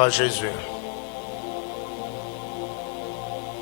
Gloire à Jésus.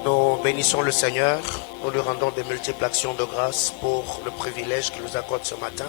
Nous bénissons le Seigneur, nous lui rendons de multiples actions de grâce pour le privilège qu'il nous accorde ce matin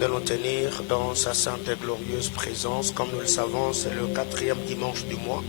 de nous tenir dans sa sainte et glorieuse présence. Comme nous le savons, c'est le 4e dimanche du mois,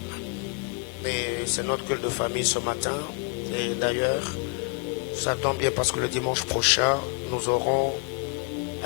mais c'est notre culte de famille ce matin. Et d'ailleurs, ça tombe bien parce que le dimanche prochain, nous aurons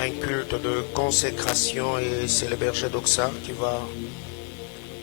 un culte de consécration et c'est le berger d'Oxa qui va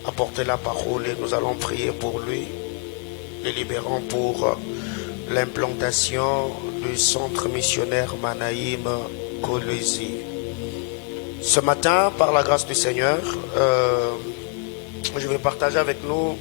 apporter la parole et nous allons prier pour lui, les libérant pour l'implantation du centre missionnaire Manaïm Kolwezi. Ce matin, par la grâce du Seigneur, je vais partager avec nous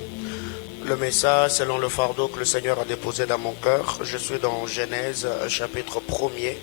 le message selon le fardeau que le Seigneur a déposé dans mon cœur. Je suis dans Genèse chapitre 1er.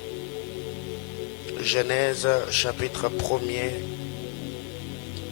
Genèse chapitre 1er.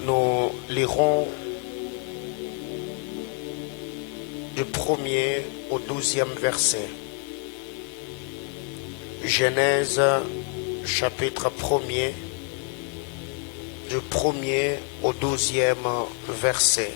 Nous lirons du 1er au 12e verset. Genèse chapitre 1er, du 1er au 12e verset.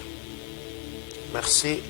Merci.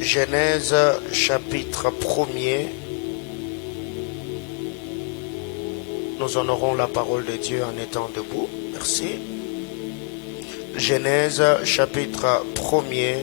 Genèse chapitre 1er. Nous honorons la parole de Dieu en étant debout. Merci. Genèse chapitre 1er,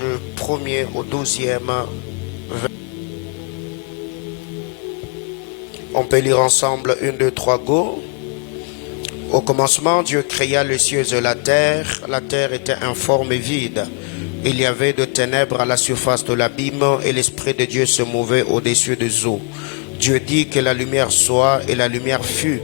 du 1er au 12e verset. On peut lire ensemble 1, 2, 3, go. Au commencement, Dieu créa les cieux et la terre. La terre était informe et vide. Il y avait de ténèbres à la surface de l'abîme et l'Esprit de Dieu se mouvait au-dessus des eaux. Dieu dit que la lumière soit et la lumière fut.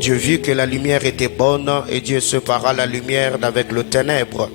Dieu vit que la lumière était bonne et Dieu sépara la lumière d'avec le ténèbre.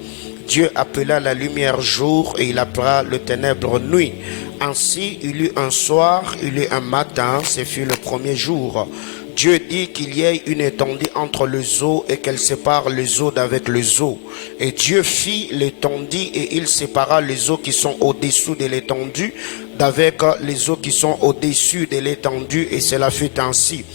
Dieu appela la lumière jour et il appela le ténèbre nuit. Ainsi, il y eut un soir, il y eut un matin, ce fut le premier jour. Dieu dit qu'il y ait une étendue entre les eaux et qu'elle sépare les eaux d'avec les eaux. Et Dieu fit l'étendue et il sépara les eaux qui sont au-dessous de l'étendue d'avec les eaux qui sont au-dessus de l'étendue, et cela fut ainsi.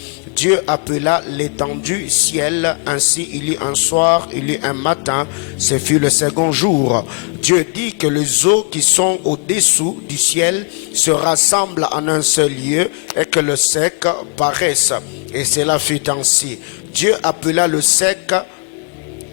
Dieu appela l'étendue ciel. Ainsi il y eut un soir, il y eut un matin, ce fut le second jour. Dieu dit que les eaux qui sont au-dessous du ciel se rassemblent en un seul lieu et que le sec paraisse. Et cela fut ainsi. Dieu appela le sec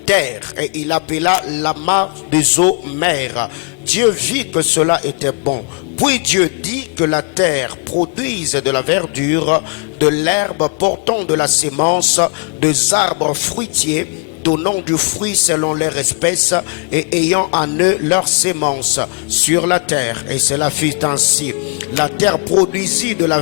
terre et il appela la mare des eaux mer. Dieu vit que cela était bon. Puis Dieu dit que la terre produise de la verdure, de l'herbe portant de la sémence, des arbres fruitiers, donnant du fruit selon leur espèce et ayant en eux leur sémence sur la terre. Et cela fut ainsi. La terre produisit de la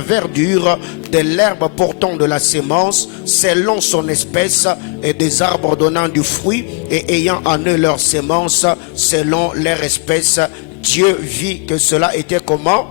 verdure, de l'herbe portant de la sémence selon son espèce et des arbres donnant du fruit et ayant en eux leur sémence selon leur espèce. Dieu vit que cela était comment?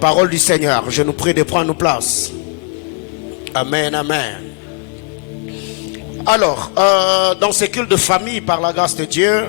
Parole du Seigneur. Je nous prie de prendre nos places. Amen, amen. Alors, dans ces cultes de famille, par la grâce de Dieu,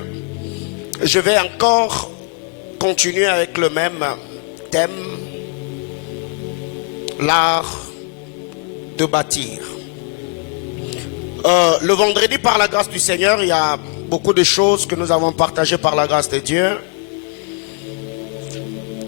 je vais encore continuer avec le même thème, l'art de bâtir. Le vendredi, par la grâce du Seigneur, il y a beaucoup de choses que nous avons partagées par la grâce de Dieu.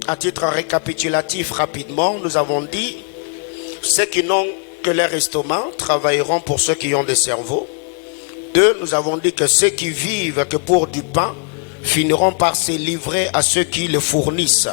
À titre récapitulatif, rapidement, nous avons dit, ceux qui n'ont que leur estomac travailleront pour ceux qui ont des cerveaux. 2, nous avons dit que ceux qui vivent que pour du pain finiront par se livrer à ceux qui le fournissent.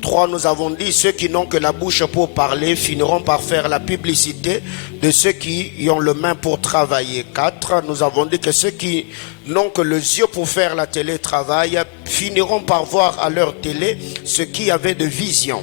3, nous avons dit ceux qui n'ont que la bouche pour parler finiront par faire la publicité de ceux qui ont le main pour travailler. 4, nous avons dit que ceux qui n'ont que les yeux pour faire la télétravail finiront par voir à leur télé ceux qui avaient de vision.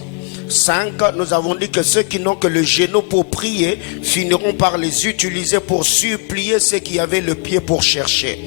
5, nous avons dit que ceux qui n'ont que le genou pour prier finiront par les utiliser pour supplier ceux qui avaient le pied pour chercher.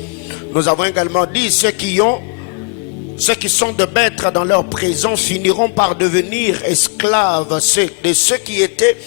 Nous avons également dit ceux qui sont de maîtres dans leur prison finiront par devenir esclaves de ceux qui étaient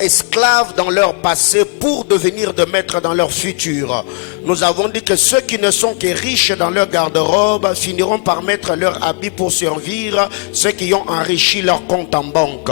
esclaves dans leur passé pour devenir de maîtres dans leur futur. Nous avons dit que ceux qui ne sont que riches dans leur garde-robe finiront par mettre leurs habits pour servir ceux qui ont enrichi leur compte en banque.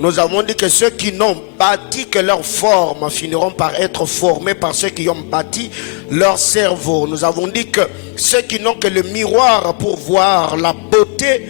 Nous avons dit que ceux qui n'ont bâti que leur forme finiront par être formés par ceux qui ont bâti leur cerveau. Nous avons dit que ceux qui n'ont que le miroir pour voir la beauté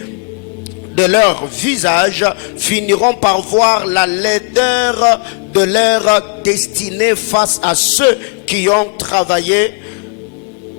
de leur visage finiront par voir la laideur de leur destinée face à ceux qui ont travaillé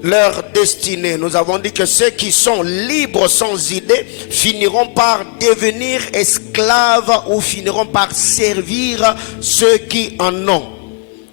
leur destinée. Nous avons dit que ceux qui sont libres sans idée finiront par devenir esclaves ou finiront par servir ceux qui en ont,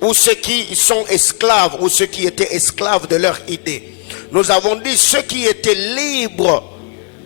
ou ceux qui sont esclaves ou ceux qui étaient esclaves de leur idée. Nous avons dit ceux qui étaient libres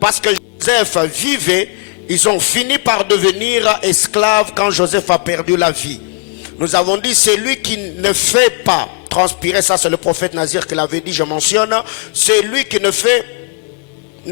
parce que Joseph vivait, ils ont fini par devenir esclaves quand Joseph a perdu la vie. Nous avons dit celui qui ne fait pas transpirer, ça c'est le prophète Nazir qui l'avait dit, je mentionne, celui qui ne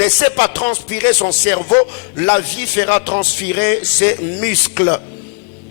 sait pas transpirer son cerveau, la vie fera transpirer ses muscles.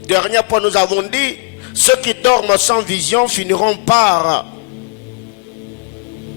Dernier point, nous avons dit ceux qui dorment sans vision finiront par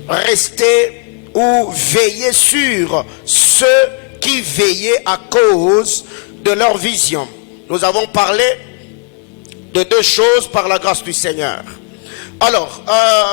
rester ou veiller sur ceux qui veillaient à cause de leur vision. Nous avons parlé de deux choses par la grâce du Seigneur. Alors,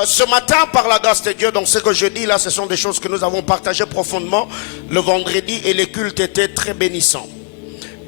ce matin, par la grâce de Dieu, donc ce que je dis là, ce sont des choses que nous avons partagées profondément le vendredi et les cultes étaient très bénissants.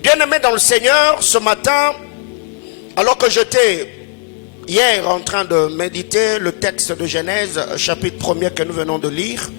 Bien-aimés dans le Seigneur, ce matin, alors que j'étais hier en train de méditer le texte de Genèse, chapitre 1er que nous venons de lire,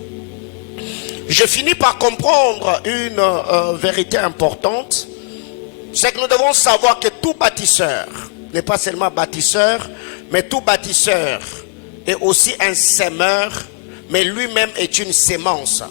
j'ai fini par comprendre une vérité importante. C'est que nous devons savoir que tout bâtisseur n'est pas seulement bâtisseur, mais tout bâtisseur est aussi un sémeur, mais lui-même est une sémence.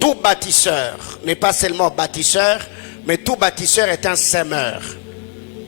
Tout bâtisseur n'est pas seulement bâtisseur, mais tout bâtisseur est un sémeur.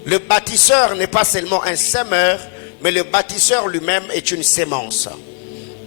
Le bâtisseur n'est pas seulement un sémeur, mais le bâtisseur lui-même est une sémence.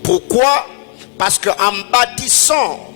Pourquoi ? Parce qu'en bâtissant,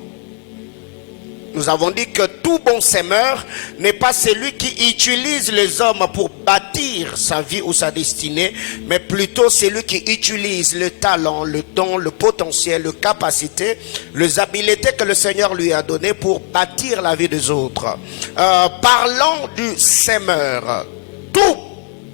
nous avons dit que tout bon sémeur n'est pas celui qui utilise les hommes pour bâtir sa vie ou sa destinée, mais plutôt celui qui utilise le talent, le don, le potentiel, les capacités, les habiletés que le Seigneur lui a données pour bâtir la vie des autres. Parlons du sémeur. Tout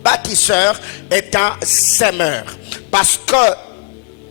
bâtisseur est un sémeur parce que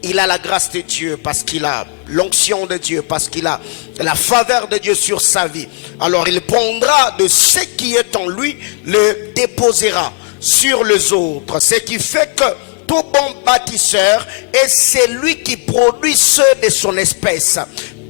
il a la grâce de Dieu, parce qu'il a l'onction de Dieu, parce qu'il a la faveur de Dieu sur sa vie. Alors il prendra de ce qui est en lui, le déposera sur les autres. Ce qui fait que tout bon bâtisseur est celui qui produit ceux de son espèce.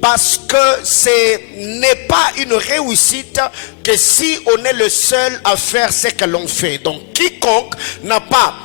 Parce que ce n'est pas une réussite que si on est le seul à faire ce que l'on fait. Donc quiconque n'a pas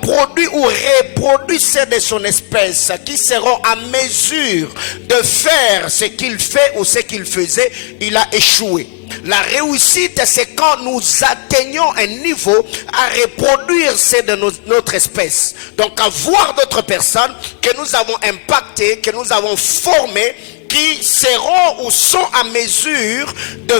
produit ou reproduit ceux de son espèce qui seront à mesure de faire ce qu'il fait ou ce qu'il faisait, il a échoué. La réussite, c'est quand nous atteignons un niveau à reproduire ceux de notre espèce. Donc à voir d'autres personnes que nous avons impactées, que nous avons formées, qui seront ou sont à mesure de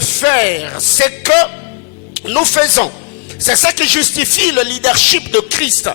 faire ce que nous faisons. C'est ça qui justifie le leadership de Christ.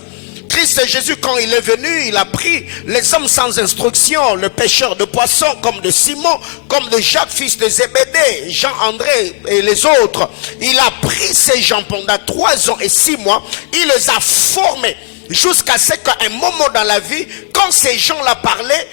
Christ Jésus, quand il est venu, il a pris les hommes sans instruction, le pêcheur de poissons comme de Simon, comme de Jacques, fils de Zébédée, Jean, André et les autres. Il a pris ces gens pendant 3 ans et 6 mois, il les a formés. Jusqu'à ce qu'à un moment dans la vie, quand ces gens-là parlaient,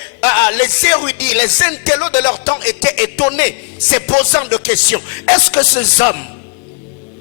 les érudits, les intellos de leur temps étaient étonnés, se posant des questions. Est-ce que ces hommes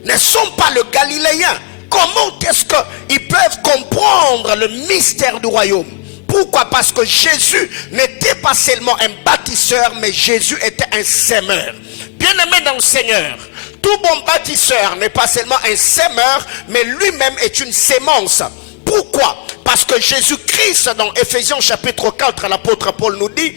ne sont pas le Galiléen? Comment est-ce qu'ils peuvent comprendre le mystère du royaume? Pourquoi? Parce que Jésus n'était pas seulement un bâtisseur, mais Jésus était un sémeur. Bien-aimé dans le Seigneur, tout bon bâtisseur n'est pas seulement un sémeur, mais lui-même est une sémence. Pourquoi? Parce que Jésus-Christ, dans Éphésiens chapitre 4, l'apôtre Paul nous dit,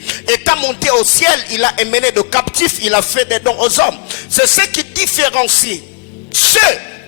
étant monté au ciel, il a émené de captifs, il a fait des dons aux hommes. C'est ce qui différencie ceux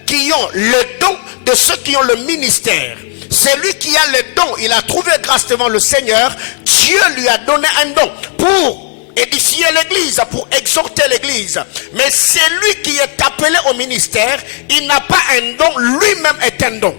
qui ont le don de ceux qui ont le ministère. Celui qui a le don, il a trouvé grâce devant le Seigneur, Dieu lui a donné un don pour édifier l'église, pour exhorter l'église. Mais celui qui est appelé au ministère, il n'a pas un don, lui-même est un don.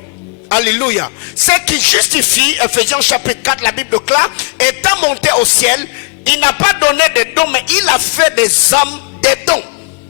Alléluia. Ce qui justifie, Ephésiens chapitre 4, la Bible déclare, étant monté au ciel, il n'a pas donné de dons, mais il a fait des hommes des dons.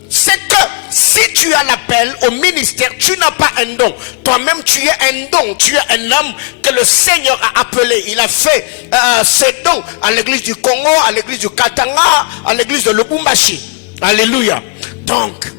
C'est que si tu as l'appel au ministère, tu n'as pas un don. Toi-même, tu es un don. Tu es un homme que le Seigneur a appelé. Il a fait ce don à l'église du Congo, à l'église du Katanga, à l'église de Lubumbashi. Alléluia. Donc,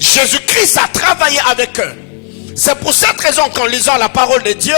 Jésus-Christ a travaillé avec eux. C'est pour cette raison qu'en lisant la parole de Dieu,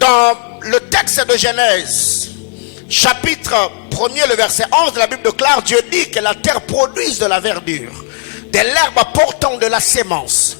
dans le texte de Genèse, chapitre 1er, le verset 11 de la Bible déclare, Dieu dit que la terre produise de la verdure, de l'herbe portant de la sémence,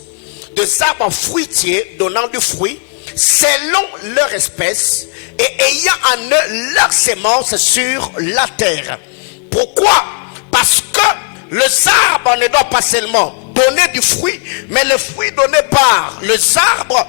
des arbres fruitiers donnant du fruit, selon leur espèce, et ayant en eux leur sémence sur la terre. Pourquoi? Parce que les arbres ne doivent pas seulement donner du fruit, mais le fruit donné par les arbres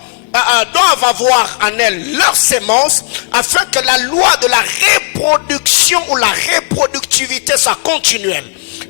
doivent avoir en elles leur sémence, afin que la loi de la reproduction ou la reproductivité soit continuelle.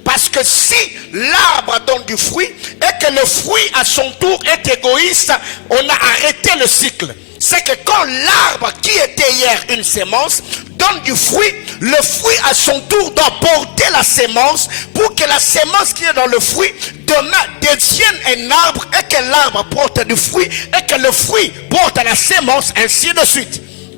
Parce que si l'arbre donne du fruit et que le fruit à son tour est égoïste, on a arrêté le cycle. C'est que quand l'arbre qui était hier une sémence donne du fruit, le fruit à son tour doit porter la sémence pour que la sémence qui est dans le fruit demain devienne un arbre et que l'arbre porte du fruit et que le fruit porte la sémence, ainsi de suite.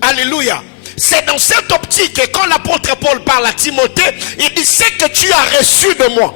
Alléluia. C'est dans cette optique que quand l'apôtre Paul parle à Timothée, il dit: ce que tu as reçu de moi,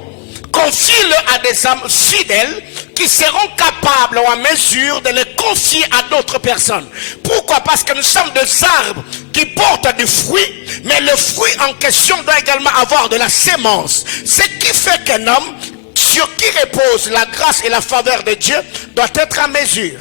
confie-le à des âmes fidèles qui seront capables ou à mesure de les confier à d'autres personnes. Pourquoi? Parce que nous sommes des arbres qui portent du fruit, mais le fruit en question doit également avoir de la sémence. Ce qui fait qu'un homme sur qui repose la grâce et la faveur de Dieu doit être en mesure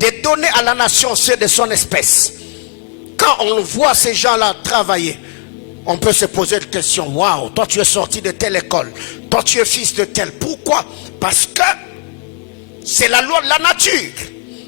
de donner à la nation ceux de son espèce. Quand on voit ces gens-là travailler, on peut se poser la question: waouh, toi tu es sorti de telle école, toi tu es fils de tel. Pourquoi? Parce que c'est la loi de la nature.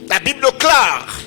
La Bible déclare,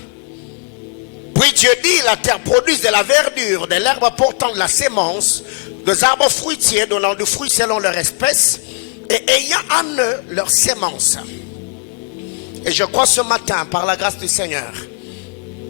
puis Dieu dit, la terre produit de la verdure, de l'herbe portant de la sémence, des arbres fruitiers donnant du fruit selon leur espèce, et ayant en eux leur sémence. Et je crois ce matin, par la grâce du Seigneur,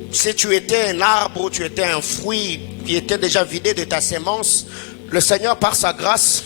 si tu étais un arbre ou tu étais un fruit qui était déjà vidé de ta sémence, le Seigneur, par sa grâce,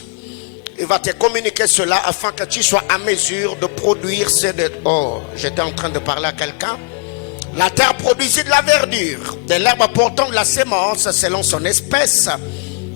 il va te communiquer cela afin que tu sois à mesure de produire ce de... Oh, j'étais en train de parler à quelqu'un. La terre produisit de la verdure, de l'herbe portant de la sémence selon son espèce,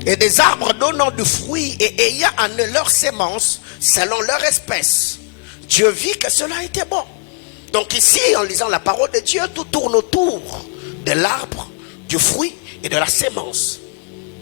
et des arbres donnant du fruit et ayant en eux leur sémence selon leur espèce. Dieu vit que cela était bon. Donc ici, en lisant la parole de Dieu, tout tourne autour de l'arbre, du fruit et de la sémence.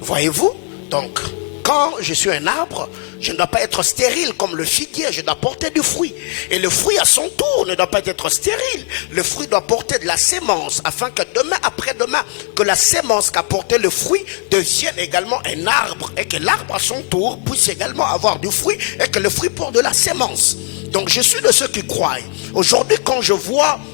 Voyez-vous? Donc, quand je suis un arbre, je ne dois pas être stérile comme le figuier, je dois porter du fruit. Et le fruit à son tour ne doit pas être stérile. Le fruit doit porter de la sémence, afin que demain après-demain, que la sémence qu'a porté le fruit devienne également un arbre. Et que l'arbre à son tour puisse également avoir du fruit et que le fruit porte de la sémence. Donc je suis de ceux qui croient. Aujourd'hui, quand je vois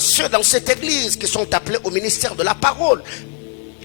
ceux dans cette église qui sont appelés au ministère de la parole,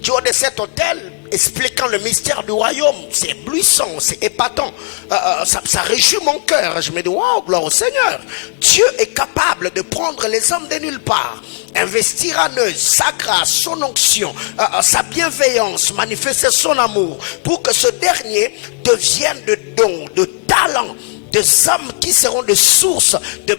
du haut de cet hôtel, expliquant le mystère du royaume, c'est éblouissant, c'est épatant, ça réjouit mon cœur. Je me dis: waouh, gloire au Seigneur. Dieu est capable de prendre les hommes de nulle part, investir en eux sa grâce, son onction, sa bienveillance, manifester son amour, pour que ce dernier devienne de dons, de talents, des hommes qui seront des sources de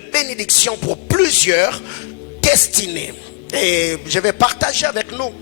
bénédiction pour plusieurs destinés. Et je vais partager avec nous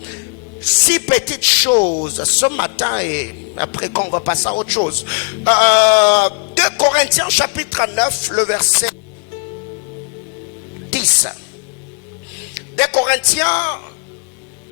6 petites choses ce matin, et après quand on va passer à autre chose. 2 Corinthiens chapitre 9, le verset 10. 2 Corinthiens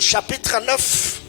chapitre 9,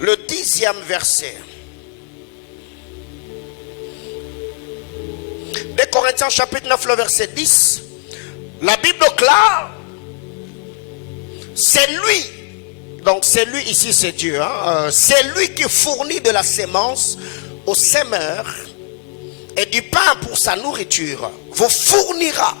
le 10e verset. 2 Corinthiens chapitre 9, le verset 10. La Bible déclare, c'est lui. Donc c'est lui ici, c'est Dieu. C'est lui qui fournit de la sémence au semeur et du pain pour sa nourriture. Vous fournira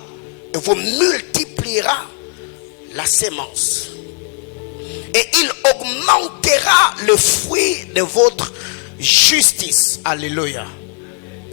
et vous multipliera la sémence. Et il augmentera le fruit de votre justice. Alléluia.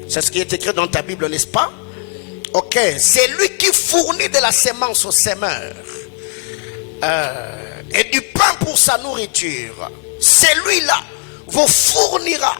C'est ce qui est écrit dans ta Bible, n'est-ce pas? Ok, c'est lui qui fournit de la sémence au semeur et du pain pour sa nourriture. Celui-là vous fournira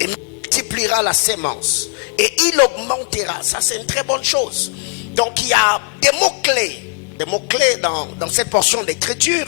et multipliera la sémence et il augmentera. Ça, c'est une très bonne chose. Donc il y a des mots-clés dans cette portion d'écriture.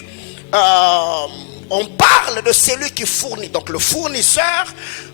On parle de celui qui fournit, donc le fournisseur.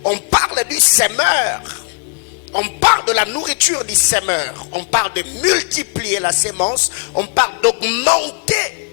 On parle du semeur. On parle de la nourriture du semeur. On parle de multiplier la sémence. On parle d'augmenter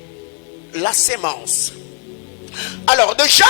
la sémence. Alors déjà,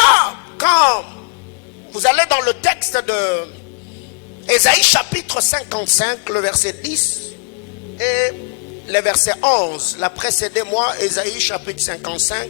quand vous allez dans le texte de Ésaïe chapitre 55, le verset 10 et le verset 11. La précédez-moi, Ésaïe chapitre 55,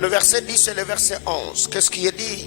le verset 10 et le verset 11. Qu'est-ce qui est dit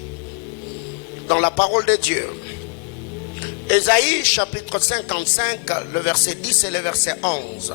dans la parole de Dieu? Ésaïe chapitre 55, le verset 10 et le verset 11.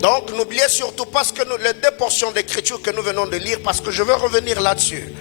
Donc n'oubliez surtout pas les deux portions d'écriture que nous venons de lire, parce que je veux revenir là-dessus.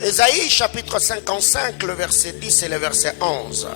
Ésaïe chapitre 55, le verset 10 et le verset 11.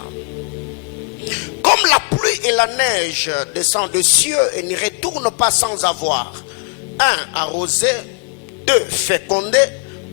Comme la pluie et la neige descendent des cieux et n'y retournent pas sans avoir 1. Arrosé, 2. Fécondé,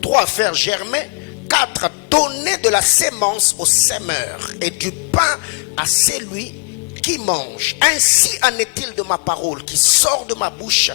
3. Faire germer, 4. Donner de la sémence au semeur et du pain à celui qui mange. Ainsi en est-il de ma parole qui sort de ma bouche.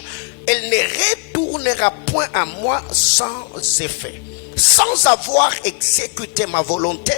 Elle ne retournera point à moi sans effet, sans avoir exécuté ma volonté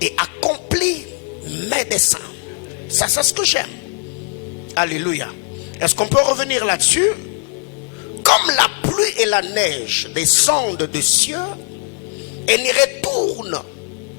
et accompli mes desseins. Ça, c'est ce que j'aime. Alléluia. Est-ce qu'on peut revenir là-dessus? Comme la pluie et la neige descendent des cieux et n'y retournent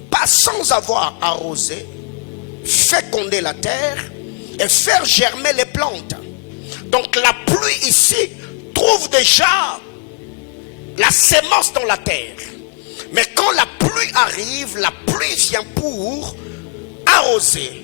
pas sans avoir arrosé, féconder la terre et faire germer les plantes. Donc la pluie ici trouve déjà la sémence dans la terre. Mais quand la pluie arrive, la pluie vient pour arroser,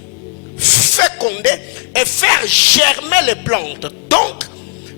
féconder et faire germer les plantes. Donc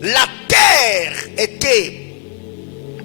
la terre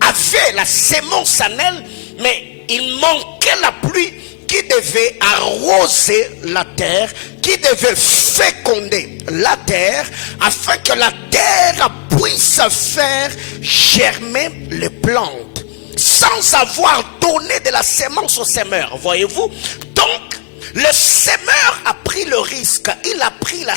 avait la sémence en elle, mais il manquait la pluie qui devait arroser la terre, qui devait féconder la terre, afin que la terre puisse faire germer les plantes, sans avoir donné de la sémence au semeur. Voyez-vous? Donc, le semeur a pris le risque, il a pris la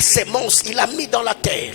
sémence, il l'a mis dans la terre.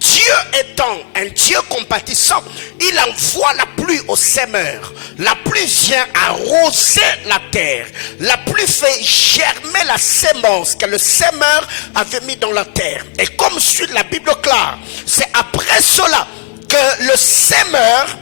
Dieu étant un Dieu compatissant, il envoie la pluie au semeur. La pluie vient arroser la terre. La pluie fait germer la sémence que le semeur avait mis dans la terre. Et comme suit la Bible claire, c'est après cela que le semeur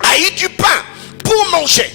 a eu du pain pour manger.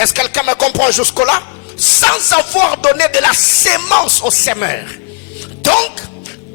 Est-ce que quelqu'un me comprend jusque-là? Sans avoir donné de la sémence au semeur. Donc,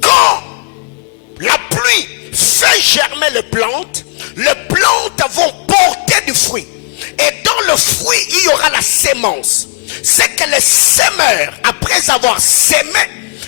quand la pluie fait germer les plantes vont porter du fruit. Et dans le fruit, il y aura la sémence. C'est que le semeur, après avoir sémé,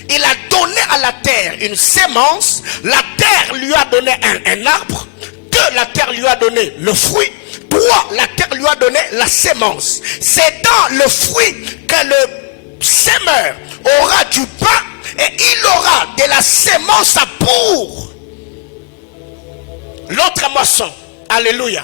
il a donné à la terre une sémence. La terre lui a donné un arbre. 2, la terre lui a donné le fruit. 3, la terre lui a donné la sémence. C'est dans le fruit que le semeur aura du pain et il aura de la sémence pour l'autre moisson. Alléluia.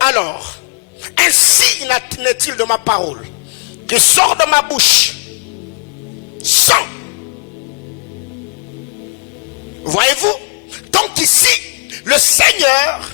Alors, ainsi n'est-il de ma parole qui sort de ma bouche sans. Voyez-vous? Donc ici, le Seigneur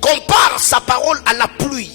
compare sa parole à la pluie.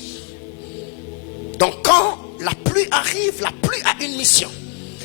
Donc quand la pluie arrive, la pluie a une mission.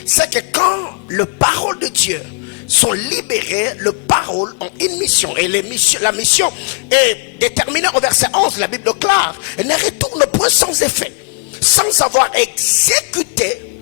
C'est que quand les paroles de Dieu sont libérées, les paroles ont une mission. Et la mission est déterminée au verset 11, la Bible claire. Elle ne retourne point sans effet, sans avoir exécuté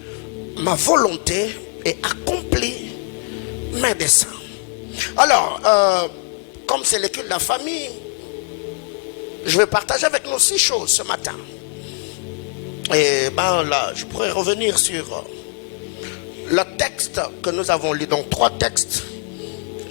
ma volonté et accompli mes desseins. Alors, comme c'est l'étude de la famille, je vais partager avec nous 6 choses ce matin. Et là, je pourrais revenir sur le texte que nous avons lu. Donc 3 textes.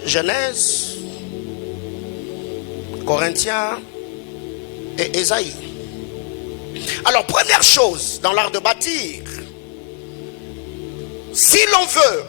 Genèse, Corinthiens et Ésaïe. Alors, première chose dans l'art de bâtir, si l'on veut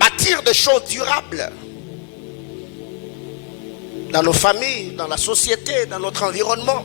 bâtir des choses durables dans nos familles, dans la société, dans notre environnement,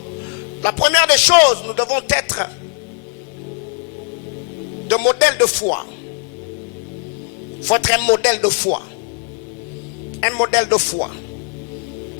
la première des choses, nous devons être de modèles de foi. Il faut être un modèle de foi. Un modèle de foi.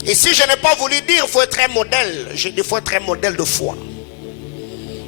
Et si je n'ai pas voulu dire il faut être un modèle, j'ai dit il faut être un modèle de foi.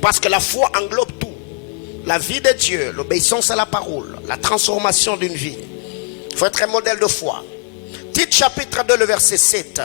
Parce que la foi englobe tout. La vie de Dieu, l'obéissance à la parole, la transformation d'une vie. Il faut être un modèle de foi. Tite chapitre 2, le verset 7.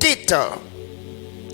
Tite,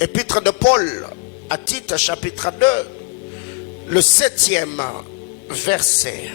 épître de Paul à Tite chapitre 2, le 7e verset.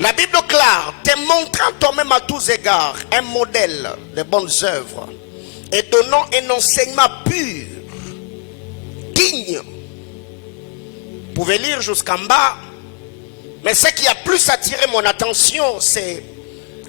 La Bible déclare, te montrant toi-même à tous égards un modèle de bonnes œuvres et donnant un enseignement pur, digne. Vous pouvez lire jusqu'en bas, mais ce qui a plus attiré mon attention, c'est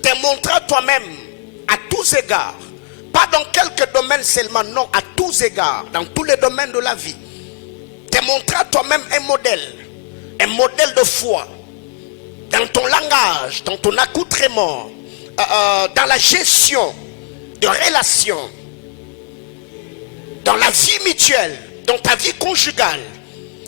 te montrant toi-même à tous égards, pas dans quelques domaines seulement, non, à tous égards, dans tous les domaines de la vie. Te montrant toi-même un modèle de foi. Dans ton langage, dans ton accoutrement, dans la gestion de relations, dans la vie mutuelle, dans ta vie conjugale,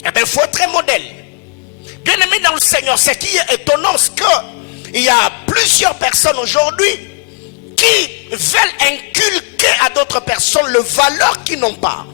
eh bien, il faut être un modèle. Bien aimé dans le Seigneur, ce qui est étonnant, c'est qu'il y a plusieurs personnes aujourd'hui qui veulent inculquer à d'autres personnes les valeurs qu'ils n'ont pas.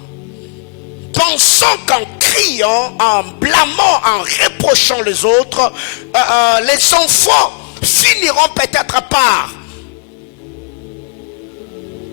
Pensant qu'en criant, en blâmant, en reprochant les autres, les enfants finiront peut-être par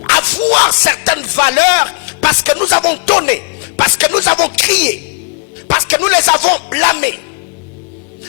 avoir certaines valeurs parce que nous avons donné, parce que nous avons crié, parce que nous les avons blâmés.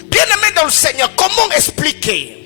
Bien-aimés dans le Seigneur, comment expliquer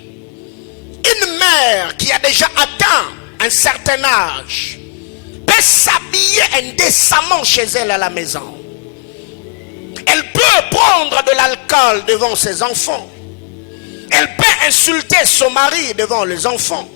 une mère qui a déjà atteint un certain âge peut s'habiller indécemment chez elle à la maison? Elle peut prendre de l'alcool devant ses enfants. Elle peut insulter son mari devant les enfants.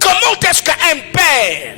Comment est-ce qu'un père,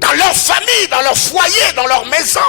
dans leur famille, dans leur foyer, dans leur maison,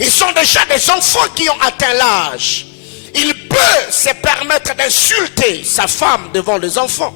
ils sont déjà des enfants qui ont atteint l'âge, il peut se permettre d'insulter sa femme devant les enfants?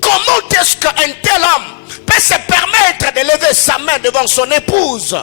Comment est-ce qu'un tel homme peut se permettre de lever sa main devant son épouse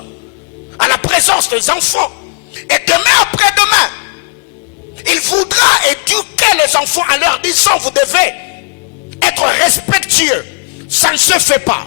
à la présence des enfants? Et demain après-demain, il voudra éduquer les enfants en leur disant vous devez être respectueux. Ça ne se fait pas.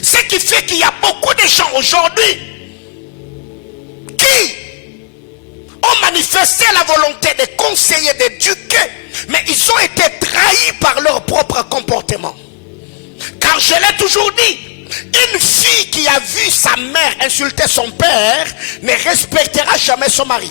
Ce qui fait qu'il y a beaucoup de gens aujourd'hui qui ont manifesté la volonté de conseiller, d'éduquer, mais ils ont été trahis par leur propre comportement. Car je l'ai toujours dit, une fille qui a vu sa mère insulter son père ne respectera jamais son mari,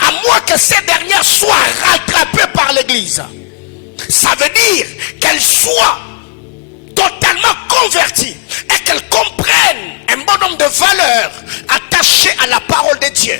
à moins que cette dernière soit rattrapée par l'église. Ça veut dire qu'elle soit totalement convertie et qu'elle comprenne un bon nombre de valeurs attachées à la parole de Dieu.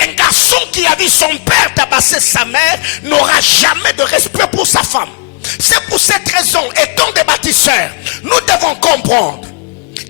Un garçon qui a vu son père tabasser sa mère n'aura jamais de respect pour sa femme. C'est pour cette raison, étant des bâtisseurs, nous devons comprendre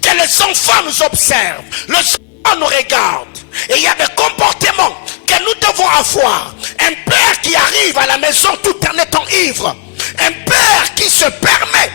que les enfants nous observent, les enfants nous regardent, et il y a des comportements que nous devons avoir. Un père qui arrive à la maison tout en étant ivre, un père qui se permet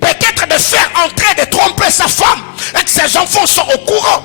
peut-être de faire entrer, de tromper sa femme, et que ses enfants sont au courant,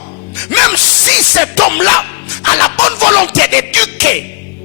même si cet homme-là a la bonne volonté d'éduquer,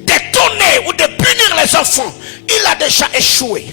d'étonner ou de punir les enfants, il a déjà échoué.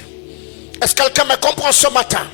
Est-ce que quelqu'un me comprend ce matin?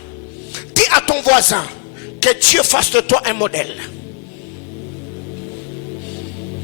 Dis à ton voisin que Dieu fasse de toi un modèle.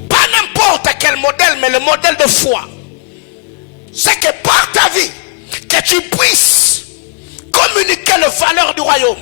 Pas n'importe quel modèle, mais le modèle de foi. C'est que par ta vie, que tu puisses communiquer les valeurs du royaume.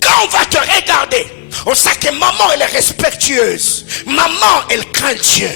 Quand on va te regarder, on sait que maman elle est respectueuse, maman elle craint Dieu,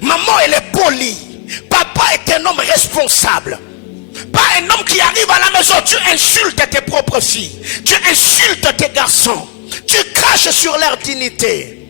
maman elle est polie, papa est un homme responsable. Pas un homme qui arrive à la maison, tu insultes tes propres filles, tu insultes tes garçons, tu craches sur leur dignité.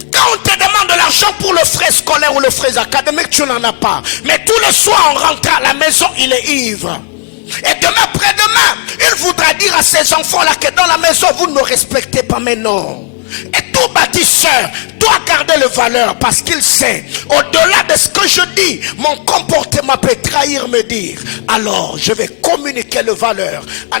Quand on te demande de l'argent pour le frais scolaire ou le frais académique, tu n'en as pas. Mais tous les soirs, on rentre à la maison, il est ivre. Et demain, après-demain, il voudra dire à ses enfants-là que dans la maison, vous ne me respectez pas, mais non. Et tout bâtisseur doit garder le valeur parce qu'il sait, au-delà de ce que je dis, mon comportement peut trahir, me dire. Alors, je vais communiquer le valeur en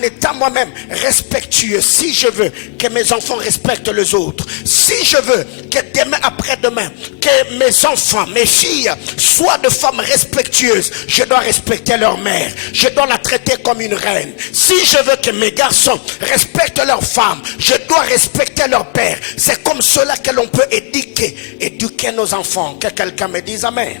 étant moi-même respectueux. Si je veux que mes enfants respectent les autres, si je veux que demain après-demain, que mes enfants, mes filles soient de femmes respectueuses, je dois respecter leur mère. Je dois la traiter comme une reine. Si je veux que mes garçons respectent leurs femmes, je dois respecter leur père. C'est comme cela que l'on peut éduquer nos enfants. Que quelqu'un me dise amen.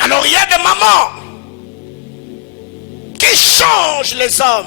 Alors il y a des mamans qui changent les hommes.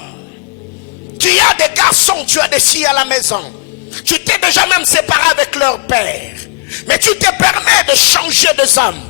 Tu as des garçons, tu as des filles à la maison. Tu t'es déjà même séparé avec leur père. Mais tu te permets de changer des hommes.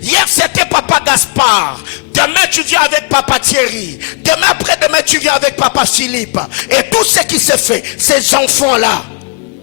Hier c'était papa Gaspard. Demain tu viens avec papa Thierry. Demain après-demain tu viens avec papa Philippe. Et tout ce qui se fait, ces enfants-là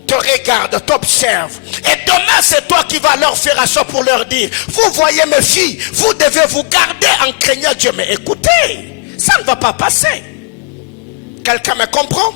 te regardent, t'observent. Et demain c'est toi qui vas leur faire ça pour leur dire, vous voyez mes filles, vous devez vous garder en craignant Dieu. Mais écoutez, ça ne va pas passer. Quelqu'un me comprend?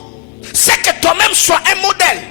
C'est que toi-même sois un modèle.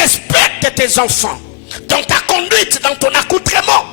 Respecte tes enfants. Dans ta conduite, dans ton accoutrement.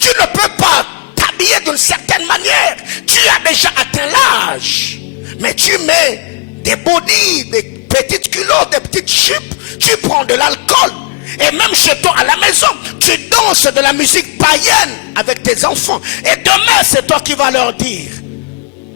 Tu ne peux pas t'habiller d'une certaine manière. Tu as déjà atteint l'âge. Mais tu mets des bodys, des petites culottes, des petites jupes. Tu prends de l'alcool. Et même chez toi à la maison, tu danses de la musique païenne avec tes enfants. Et demain, c'est toi qui vas leur dire,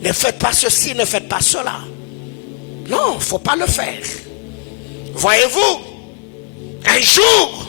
ne faites pas ceci, ne faites pas cela. Non, il ne faut pas le faire. Voyez-vous, un jour,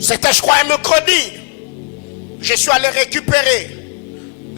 c'était je crois un mercredi, je suis allé récupérer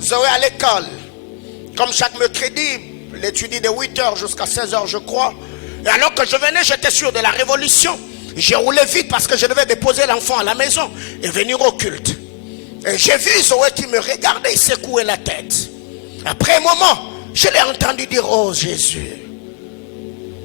Zoé à l'école. Comme chaque mercredi, elle étudie de 8h jusqu'à 16h je crois. Et alors que je venais, j'étais sûr de la révolution. J'ai roulé vite parce que je devais déposer l'enfant à la maison et venir au culte. Et j'ai vu Zoé qui me regardait, il secouait la tête. Après un moment, je l'ai entendu dire, oh Jésus.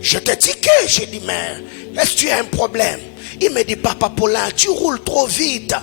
J'étais tiqué, j'ai dit, mais est-ce que tu as un problème? Il me dit, papa Paulin, tu roules trop vite.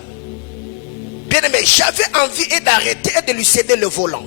Bien aimé, j'avais envie d'arrêter et de lui céder le volant.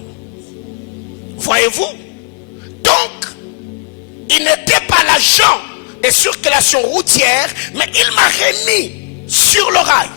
Voyez-vous? Donc, il n'était pas l'agent de circulation routière, mais il m'a remis sur le rail.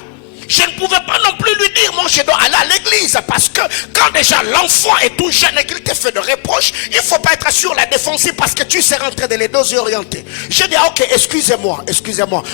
Je ne pouvais pas non plus lui dire, moi je dois aller à l'église, parce que quand déjà l'enfant est tout jeune et qu'il te fait de reproches, il ne faut pas être sur la défensive parce que tu sais rentrer dans les deux orientés. Je dis, ok, excusez-moi,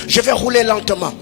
je vais rouler lentement.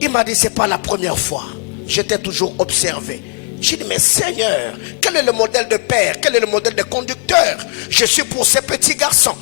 Il m'a dit, c'est pas la première fois. J'étais toujours observé. J'ai dit, mais Seigneur, quel est le modèle de père? Quel est le modèle de conducteur? Je suis pour ces petits garçons.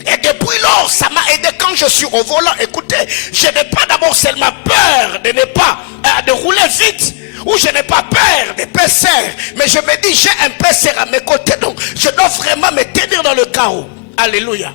Et depuis lors, ça m'a aidé quand je suis au volant. Écoutez, je n'ai pas d'abord seulement peur de ne pas de rouler vite, ou je n'ai pas peur des pêcheurs, mais je me dis, j'ai un pêcheur à mes côtés, donc je dois vraiment me tenir dans le chaos. Alléluia.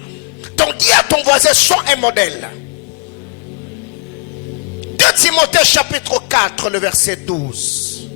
Donc dis à ton voisin, sois un modèle. 2 Timothée chapitre 4, le verset 12.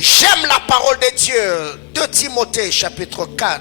J'aime la parole de Dieu. 2 Timothée chapitre 4,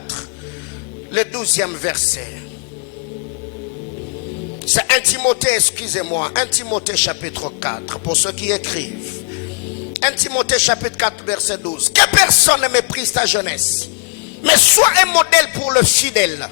le 12e verset. C'est 1 Timothée, excusez-moi, 1 Timothée chapitre 4, pour ceux qui écrivent. 1 Timothée chapitre 4, verset 12. Que personne ne méprise ta jeunesse, mais sois un modèle pour le fidèle,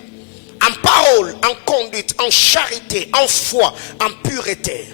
en parole, en conduite, en charité, en foi, en pureté.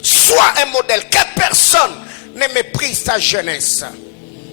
Sois un modèle, que personne ne méprise ta jeunesse,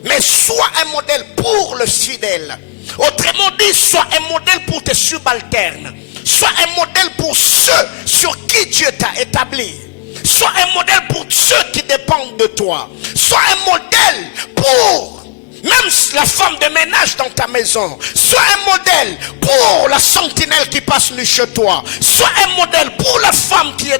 mais sois un modèle pour le fidèle. Autrement dit, sois un modèle pour tes subalternes. Sois un modèle pour ceux sur qui Dieu t'a établi. Sois un modèle pour ceux qui dépendent de toi. Sois un modèle pour même la femme de ménage dans ta maison. Sois un modèle pour la sentinelle qui passe nu chez toi. Sois un modèle pour la femme qui est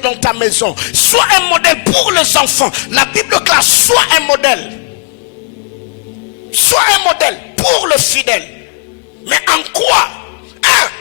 dans ta maison. Sois un modèle pour les enfants. La Bible classe, sois un modèle. Sois un modèle pour le fidèle. Mais en quoi?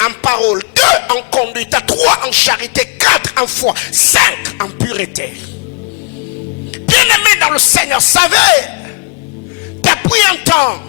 1 en parole, 2 en conduite, 3 en charité, 4 en foi, 5 en pureté. Bien-aimés dans le Seigneur, savez, depuis un temps,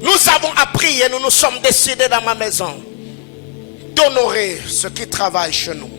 nous avons appris et nous nous sommes décidés dans ma maison d'honorer ceux qui travaillent chez nous.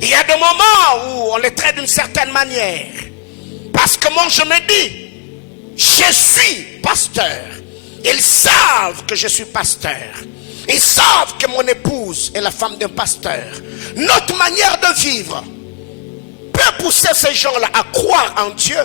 Il y a des moments où on les traite d'une certaine manière. que moi je me dis, je suis pasteur. Ils savent que je suis pasteur. Ils savent que mon épouse est la femme d'un pasteur. Notre manière de vivre peut pousser ces gens-là à croire en Dieu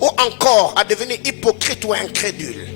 ou encore à devenir hypocrite ou incrédule.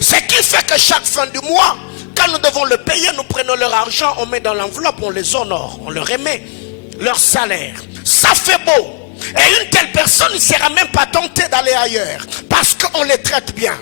Ce qui fait que chaque fin du mois, quand nous devons le payer, nous prenons leur argent, on met dans l'enveloppe, on les honore, on leur remet leur salaire. Ça fait beau. Et une telle personne ne sera même pas tentée d'aller ailleurs parce qu'on les traite bien.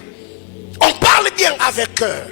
On parle bien avec eux.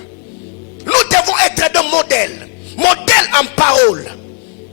Nous devons être des modèles. Modèles en parole,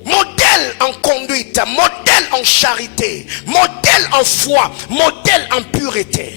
modèles en conduite, modèles en charité, modèles en foi, modèles en pureté.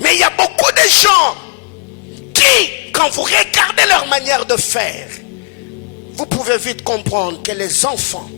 Mais il y a beaucoup de gens qui, quand vous regardez leur manière de faire, vous pouvez vite comprendre que les enfants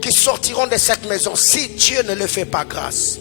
qui sortiront de cette maison, si Dieu ne le fait pas grâce,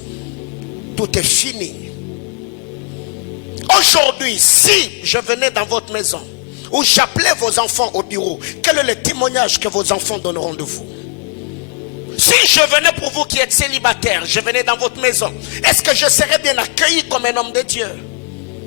tout est fini. Aujourd'hui, si je venais dans votre maison ou j'appelais vos enfants au bureau, quel est le témoignage que vos enfants donneront de vous? Si je venais pour vous qui êtes célibataires, je venais dans votre maison, est-ce que je serais bien accueilli comme un homme de Dieu?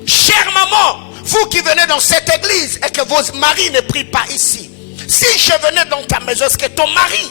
Chère maman, vous qui venez dans cette église et que vos maris ne prient pas ici, si je venais dans ta maison, est-ce que ton mari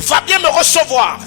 va bien me recevoir?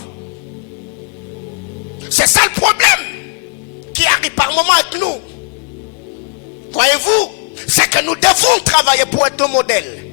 C'est ça le problème qui arrive par moment avec nous. Voyez-vous, c'est que nous devons travailler pour être un modèle.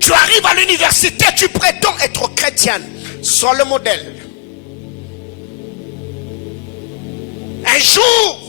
Tu arrives à l'université, tu prétends être chrétienne. Sois le modèle. Un jour,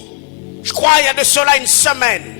je crois il y a de cela une semaine,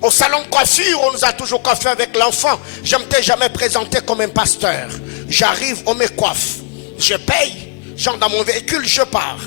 au salon de coiffure, on nous a toujours coiffé avec l'enfant. Je ne m'étais jamais présenté comme un pasteur. J'arrive, on me coiffe. Je paye, genre dans mon véhicule, je pars.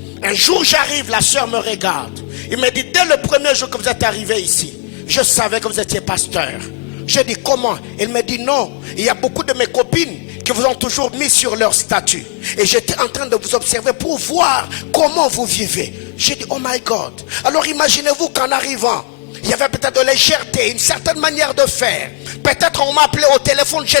Un jour j'arrive, la soeur me regarde. Il me dit, dès le premier jour que vous êtes arrivé ici, je savais que vous étiez pasteur. Je dis, comment? Il me dit, non, il y a beaucoup de mes copines qui vous ont toujours mis sur leur statut. Et j'étais en train de vous observer pour voir comment vous vivez. J'ai dit, oh my God. Alors imaginez-vous qu'en arrivant, il y avait peut-être de légèreté, une certaine manière de faire. Peut-être on m'a appelé au téléphone, j'ai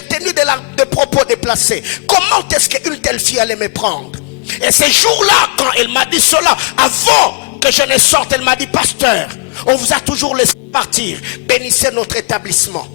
tenu des propos déplacés. Comment est-ce qu'une telle fille allait me prendre? Et ces jours-là, quand elle m'a dit cela, avant que je ne sorte, elle m'a dit, pasteur, on vous a toujours laissé partir, bénissez notre établissement.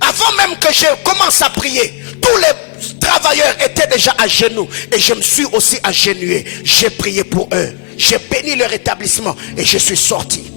Avant même que je commence à prier, tous les travailleurs étaient déjà à genoux et je me suis aussi agenouillé. J'ai prié pour eux, j'ai béni leur établissement et je suis sorti.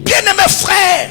Bien-aimés frères,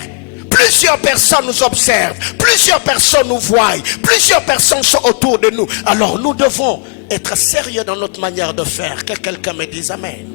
plusieurs personnes nous observent, plusieurs personnes nous voient, plusieurs personnes sont autour de nous. Alors nous devons être sérieux dans notre manière de faire. Que quelqu'un me dise amen.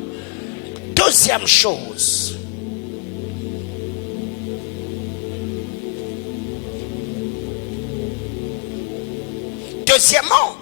Deuxième chose, deuxièmement,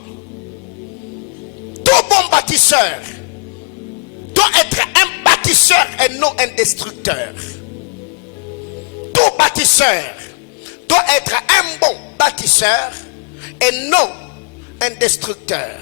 tout bon bâtisseur doit être un bâtisseur et non un destructeur. Tout bâtisseur doit être un bon bâtisseur et non un destructeur.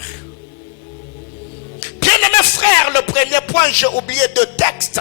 Bien-aimés frères, le premier point, j'ai oublié deux textes.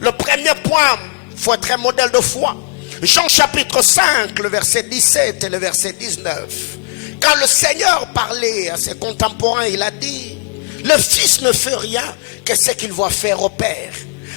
Le premier point, il faut être un modèle de foi. Jean chapitre 5, le verset 17 et le verset 19. Quand le Seigneur parlait à ses contemporains, il a dit, le Fils ne fait rien que ce qu'il voit faire au Père.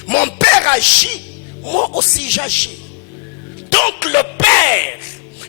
Mon Père agit, moi aussi j'agis. Donc le Père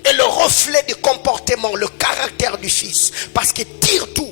est le reflet du comportement, le caractère du Fils, parce qu'il tire tout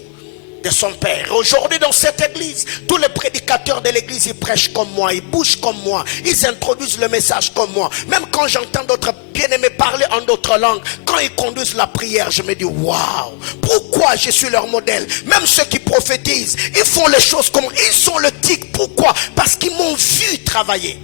de son Père. Aujourd'hui dans cette église, tous les prédicateurs de l'église, ils prêchent comme moi, ils bougent comme moi, ils introduisent le message comme moi. Même quand j'entends d'autres bien-aimés parler en d'autres langues, quand ils conduisent la prière, je me dis waouh, pourquoi je suis leur modèle? Même ceux qui prophétisent, ils font les choses comme ils sont le tic. Pourquoi? Parce qu'ils m'ont vu travailler.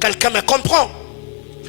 Quelqu'un me comprend?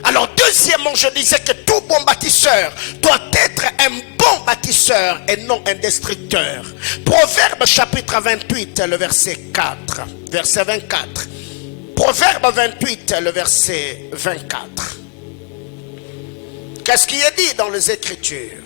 Alors deuxièmement, je disais que tout bon bâtisseur doit être un bon bâtisseur et non un destructeur. Proverbe chapitre 28, le verset 4, verset 24. Proverbe 28, le verset 24. Qu'est-ce qui est dit dans les Écritures?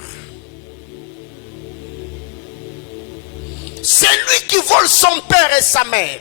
C'est lui qui vole son père et sa mère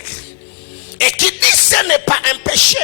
et qui dit ce n'est pas un péché,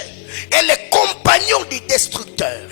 et les compagnons du destructeur.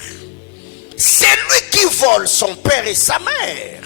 C'est lui qui vole son père et sa mère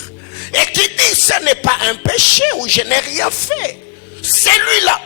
et qui dit ce n'est pas un péché ou je n'ai rien fait. Celui-là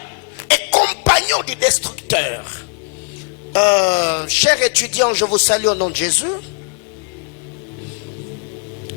et compagnon du destructeur. Chers étudiants, je vous salue au nom de Jésus.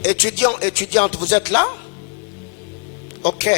Étudiants, étudiantes, vous êtes là? Ok.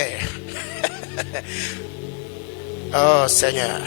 Oh Seigneur.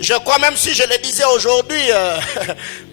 Je crois même si je le disais aujourd'hui,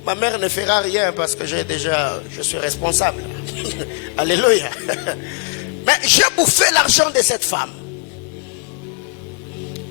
ma mère ne fera rien parce que je suis responsable. Alléluia. Mais j'ai bouffé l'argent de cette femme.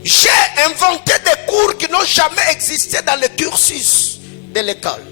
J'ai inventé des cours qui n'ont jamais existé dans le cursus de l'école.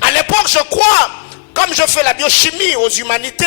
À l'époque, je crois, comme je fais la biochimie aux humanités,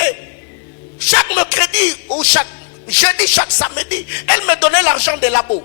chaque mercredi ou chaque jeudi, chaque samedi, elle me donnait l'argent des labos.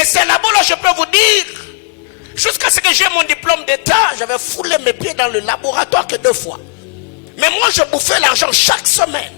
Et ces labos-là, je peux vous dire, jusqu'à ce que j'ai mon diplôme d'état, j'avais foulé mes pieds dans le laboratoire que 2 fois. Mais moi, je bouffais l'argent chaque semaine.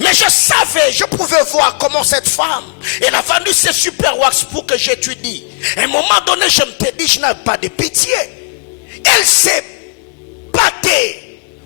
Mais je savais, je pouvais voir comment cette femme, elle a vendu ses super wax pour que j'étudie. À un moment donné, je me suis dit, je n'ai pas de pitié. Elle s'est battue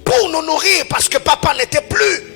pour nous nourrir parce que papa n'était plus.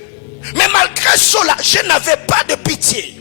Mais malgré cela, je n'avais pas de pitié.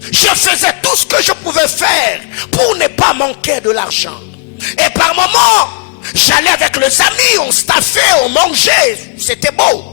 Je faisais tout ce que je pouvais faire pour ne pas manquer de l'argent. Et par moments, j'allais avec les amis, on staffait, on mangeait, c'était beau.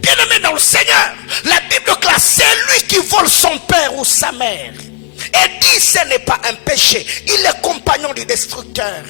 Bien aimé dans le Seigneur, la Bible classe, c'est lui qui vole son père ou sa mère. Et dit, ce n'est pas un péché, il est compagnon du destructeur.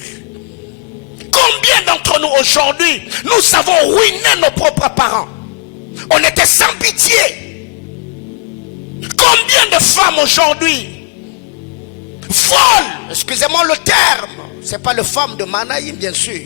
Combien d'entre nous aujourd'hui, nous avons ruiné nos propres parents? On était sans pitié. Combien de femmes aujourd'hui volent, excusez-moi le terme, c'est pas le femme de Manaïm bien sûr,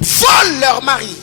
volent leur mari.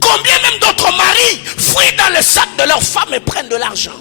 Combien même d'autres maris fouillent dans le sac de leur femme et prennent de l'argent?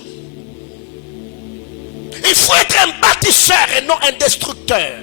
Il faut être un bâtisseur et non un destructeur.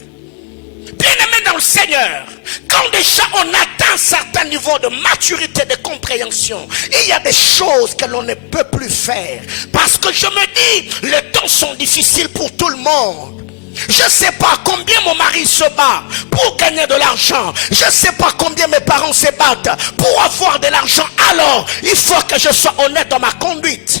Bien-aimé dans le Seigneur, quand déjà on atteint un certain niveau de maturité, de compréhension, il y a des choses que l'on ne peut plus faire. Parce que je me dis, les temps sont difficiles pour tout le monde. Je ne sais pas combien mon mari se bat pour gagner de l'argent. Je ne sais pas combien mes parents se battent pour avoir de l'argent. Alors, il faut que je sois honnête dans ma conduite.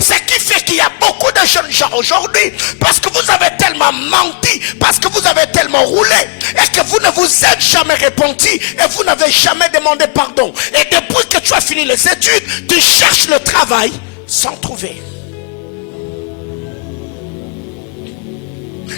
Ce qui fait qu'il y a beaucoup de jeunes gens aujourd'hui, parce que vous avez tellement menti, parce que vous avez tellement roulé, et que vous ne vous êtes jamais repenti, et vous n'avez jamais demandé pardon. Et depuis que tu as fini les études, tu cherches le travail sans trouver.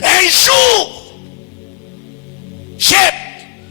Un jour, j'ai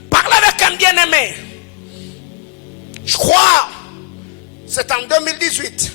parlé avec un bien-aimé. Je crois, c'est en 2018.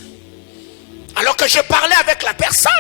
Alors que j'ai parlé avec la personne,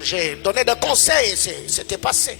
j'ai donné des conseils, c'était passé.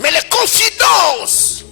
Mais les confidences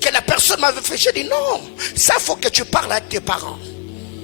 que la personne m'avait fait, j'ai dit non, ça faut que tu parles avec tes parents.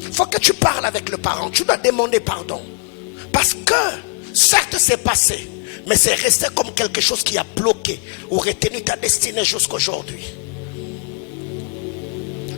Il faut que tu parles avec le parent, tu dois demander pardon. Parce que, certes c'est passé, mais c'est resté comme quelque chose qui a bloqué ou retenu ta destinée jusqu'aujourd'hui.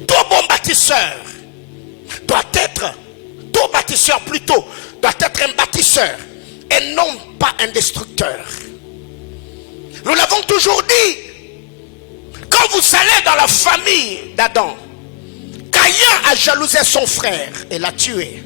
Tout bon bâtisseur doit être, tout bâtisseur plutôt, doit être un bâtisseur et non pas un destructeur. Nous l'avons toujours dit. Quand vous allez dans la famille d'Adam, Caïn a jalousé son frère et l'a tué.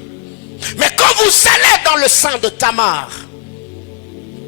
Mais quand vous allez dans le sang de Tamar,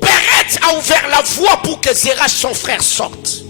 Péret a ouvert la voie pour que Zérach, son frère, sorte.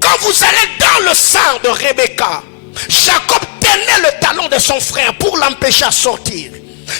Quand vous allez dans le sang de Rebecca, Jacob tenait le talon de son frère pour l'empêcher à sortir.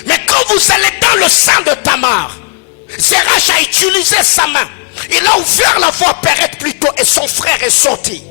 Mais quand vous allez dans le sang de Tamar, Zérach a utilisé sa main. Il a ouvert la voie à Péret plutôt et son frère est sorti.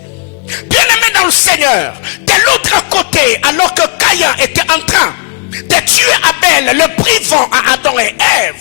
Bien-aimé dans le Seigneur, de l'autre côté, alors que Caïn était en train de tuer Abel, le privant à Adam et Ève,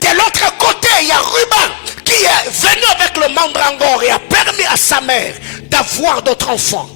de l'autre côté, il y a Ruben qui est venu avec le mandragore et a permis à sa mère d'avoir d'autres enfants.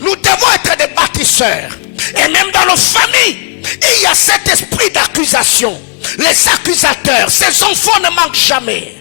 Nous devons être des bâtisseurs. Et même dans nos familles, il y a cet esprit d'accusation. Les accusateurs, ces enfants ne manquent jamais.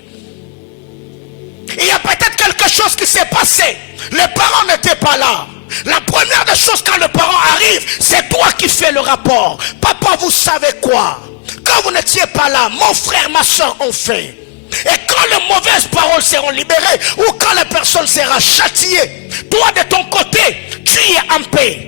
Il y a peut-être quelque chose qui s'est passé. Les parents n'étaient pas là. La première des choses quand le parent arrive, c'est toi qui fais le rapport. Papa, vous savez quoi? Quand vous n'étiez pas là, mon frère, ma soeur ont fait. Et quand les mauvaises paroles seront libérées, ou quand la personne sera châtiée, toi de ton côté, tu es en paix.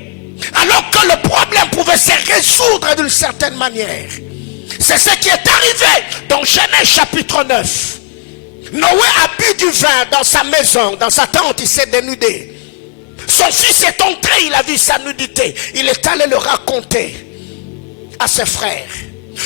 Alors que le problème pouvait se résoudre d'une certaine manière. C'est ce qui est arrivé dans Genèse chapitre 9. Noé a bu du vin dans sa maison, dans sa tente, il s'est dénudé. Son fils est entré, il a vu sa nudité. Il est allé le raconter à ses frères.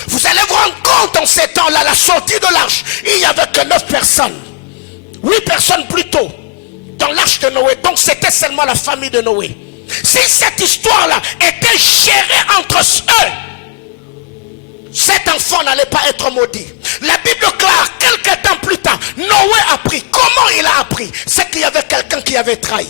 Vous allez vous rendre compte en ces temps-là, la sortie de l'arche, il n'y avait que 9 personnes. 8 personnes plutôt dans l'arche de Noé. Donc c'était seulement la famille de Noé. Si cette histoire-là était gérée entre eux, cet enfant n'allait pas être maudit. La Bible déclare, quelques temps plus tard, Noé a appris. Comment il a appris? C'est qu'il y avait quelqu'un qui avait trahi.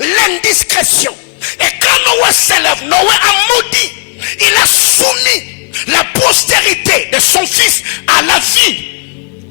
L'indiscrétion. Et quand Noé s'élève, Noé a maudit. Il a soumis la postérité de son fils à la vie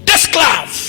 d'esclave.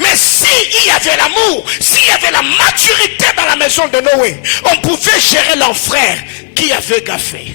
Mais s'il y avait l'amour, s'il y avait la maturité dans la maison de Noé, on pouvait gérer l'enfrère qui avait gaffé.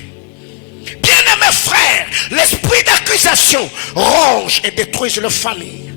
Bien-aimés frères, l'esprit d'accusation ronge et détruit la famille.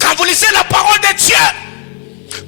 Quand vous lisez la parole de Dieu,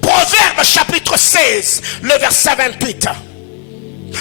Proverbe chapitre 16, le verset 28,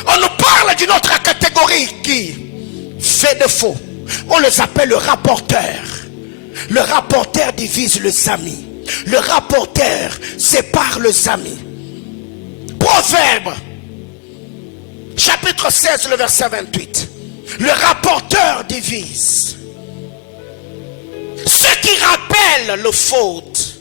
on nous parle d'une autre catégorie qui fait défaut. On les appelle le rapporteur. Le rapporteur divise les amis. Le rapporteur sépare les amis. Proverbe chapitre 16, le verset 28. Le rapporteur divise. Ceux qui rappellent le faute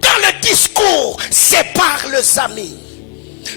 dans le discours séparent les amis.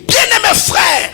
Bien-aimés frères,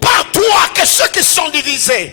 par toi que ceux qui sont divisés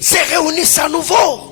se réunissent à nouveau.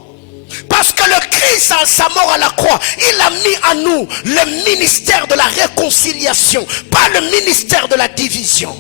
Parce que le Christ, en sa mort à la croix, il a mis à nous le ministère de la réconciliation, pas le ministère de la division.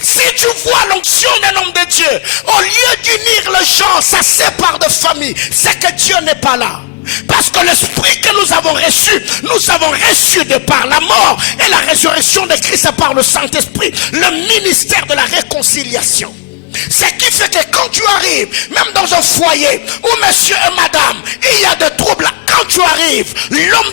Si tu vois l'onction d'un homme de Dieu, au lieu d'unir les gens, ça sépare de famille, c'est que Dieu n'est pas là. Parce que l'esprit que nous avons reçu de par la mort et la résurrection de Christ par le Saint-Esprit, le ministère de la réconciliation. Ce qui fait que quand tu arrives, même dans un foyer où monsieur et madame, il y a des troubles, quand tu arrives, l'homme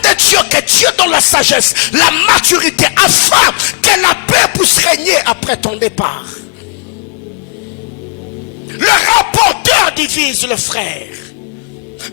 de Dieu, que Dieu donne la sagesse, la maturité, afin que la paix puisse régner après ton départ. Le rapporteur divise le frère.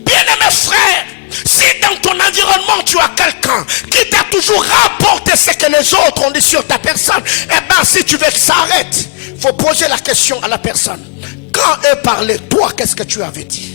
Bien-aimé frère, si dans ton environnement tu as quelqu'un qui t'a toujours rapporté ce que les autres ont dit sur ta personne, eh bien si tu veux que ça arrête, il faut poser la question à la personne. Quand eux parlaient, toi qu'est-ce que tu avais dit?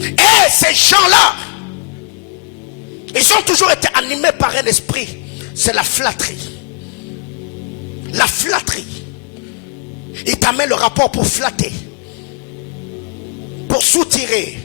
Et ces gens-là, ils ont toujours été animés par un esprit. C'est la flatterie. La flatterie. Ils t'amènent le rapport pour flatter, pour soutirer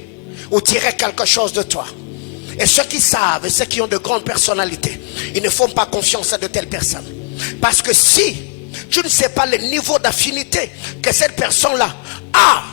ou tirer quelque chose de toi. Et ceux qui savent et ceux qui ont de grandes personnalités, ils ne font pas confiance à de telles personnes. Parce que si tu ne sais pas le niveau d'affinité que cette personne-là a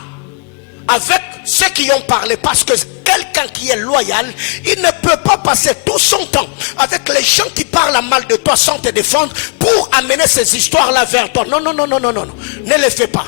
avec ceux qui ont parlé, parce que quelqu'un qui est loyal, il ne peut pas passer tout son temps avec les gens qui parlent mal de toi sans te défendre pour amener ces histoires-là vers toi. Non, non, non, non, non, non, ne le fais pas.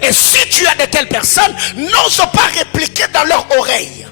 Et si tu as de telles personnes, n'ose pas répliquer dans leur oreille.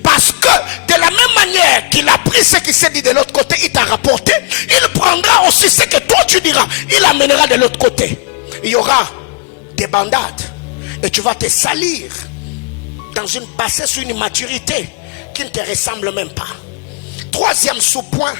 Parce que de la même manière qu'il a pris ce qui s'est dit de l'autre côté, il t'a rapporté, il prendra aussi ce que toi tu diras, il amènera de l'autre côté. Il y aura des bandades et tu vas te salir dans une bassesse, une immaturité qui ne te ressemble même pas. Troisième sous-point,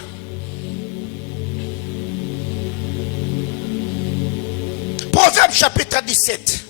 Proverbe chapitre 17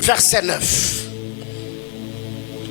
verset 9.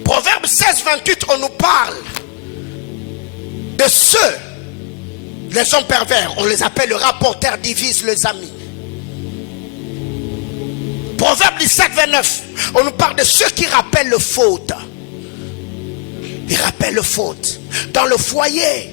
Proverbe 16, 28, on nous parle de ceux, les hommes pervers, on les appelle le rapporteur divise les amis. Proverbe 17, 29, on nous parle de ceux qui rappellent le faute. Ils rappellent le faute dans le foyer.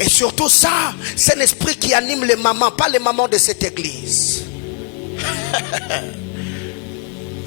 Et surtout ça, c'est un esprit qui anime les mamans, pas les mamans de cette église.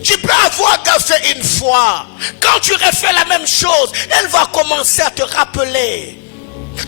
Tu peux avoir gaffé une fois. Quand tu refais la même chose, elle va commencer à te rappeler.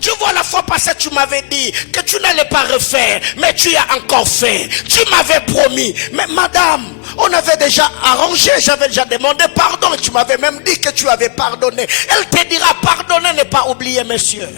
Tu vois, la fois passée, tu m'avais dit que tu n'allais pas refaire, mais tu as encore fait. Tu m'avais promis. Mais madame, on avait déjà arrangé, j'avais déjà demandé pardon. Tu m'avais même dit que tu avais pardonné. Elle te dira pardonner, ne pas oublier, monsieur.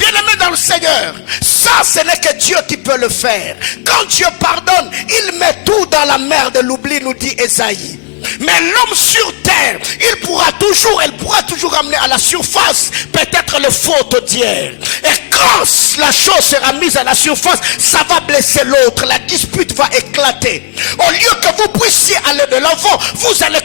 Bien-aimé dans le Seigneur, ça ce n'est que Dieu qui peut le faire. Quand Dieu pardonne, il met tout dans la mer de l'oubli, nous dit Ésaïe. Mais l'homme sur terre, elle pourra toujours amener à la surface peut-être les fautes d'hier. Et quand la chose sera mise à la surface, ça va blesser l'autre, la dispute va éclater. Au lieu que vous puissiez aller de l'avant, vous allez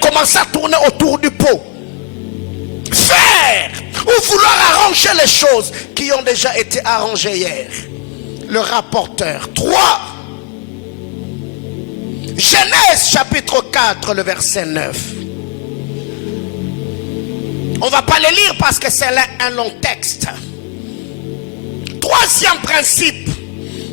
commencer à tourner autour du pot. Faire ou vouloir arranger les choses qui ont déjà été arrangées hier. Le rapporteur 3. Genèse chapitre 4, le verset 9. On ne va pas le lire parce que c'est un long texte. Troisième principe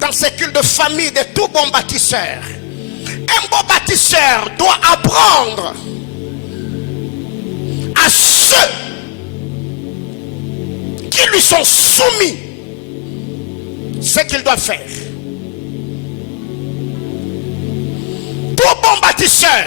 dans ce culte de famille de tout bon bâtisseur. Un bon bâtisseur doit apprendre à ceux qui lui sont soumis ce qu'il doit faire. Tout bon bâtisseur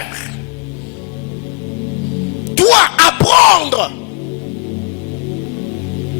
doit apprendre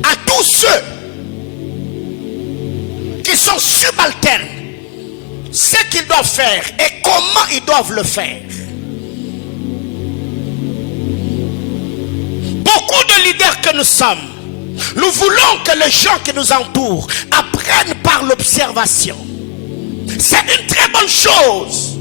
à tous ceux qui sont subalternes ce qu'ils doivent faire et comment ils doivent le faire. Beaucoup de leaders que nous sommes, nous voulons que les gens qui nous entourent apprennent par l'observation. C'est une très bonne chose.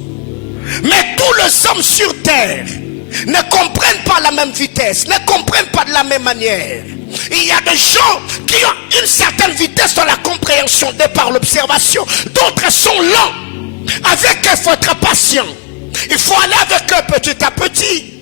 Mais tous les hommes sur terre ne comprennent pas la même vitesse, ne comprennent pas de la même manière. Il y a des gens qui ont une certaine vitesse dans la compréhension de par l'observation. D'autres sont lents. Avec eux, il faut être patient. Il faut aller avec eux petit à petit.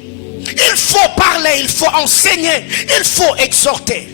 Il faut parler, il faut enseigner, il faut exhorter.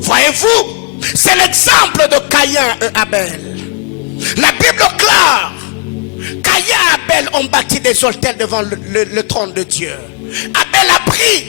Voyez-vous, c'est l'exemple de Caïn et Abel. La Bible clare. Caïn et Abel ont bâti des autels devant le trône de Dieu. Abel a pris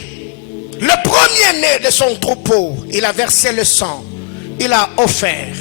le premier-né de son troupeau. Il a versé le sang. Il a offert.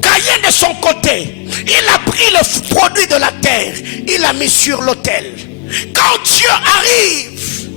Caïn de son côté, il a pris le produit de la terre. Il a mis sur l'autel. Quand Dieu arrive,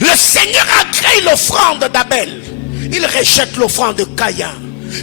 le Seigneur a créé l'offrande d'Abel. Il rejette l'offrande de Caïn.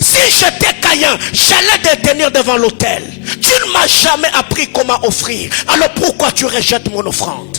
Si j'étais Caïn, j'allais te tenir devant l'autel. Tu ne m'as jamais appris comment offrir. Alors pourquoi tu rejettes mon offrande?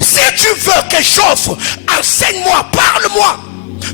Si tu veux que j'offre, enseigne-moi, parle-moi.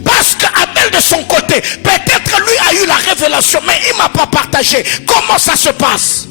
Parce qu'Abel de son côté, peut-être lui a eu la révélation, mais il ne m'a pas partagé. Comment ça se passe?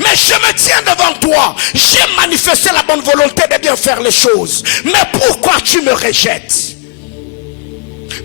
Mais je me tiens devant toi. J'ai manifesté la bonne volonté de bien faire les choses. Mais pourquoi tu me rejettes?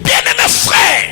Bien-aimé frère,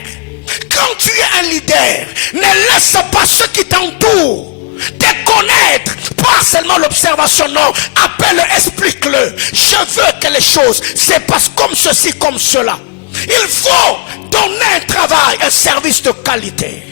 quand tu es un leader, ne laisse pas ceux qui t'entourent te connaître, pas seulement l'observation, non, appelle-le, explique-le. Je veux que les choses se passent comme ceci, comme cela. Il faut donner un travail, un service de qualité.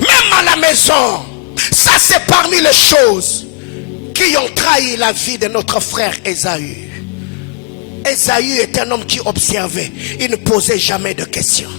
Même à la maison, ça c'est parmi les choses qui ont trahi la vie de notre frère Ésaü. Ésaü est un homme qui observait, il ne posait jamais de questions.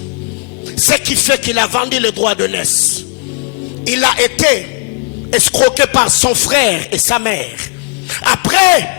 Ce qui fait qu'il a vendu le droit de naissance. Il a été escroqué par son frère et sa mère. Après,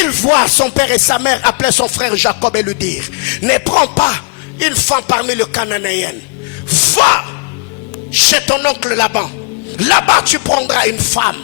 il voit son père et sa mère appeler son frère Jacob et lui dire: ne prends pas une femme parmi les Cananéennes. Va chez ton oncle Laban. Là-bas tu prendras une femme.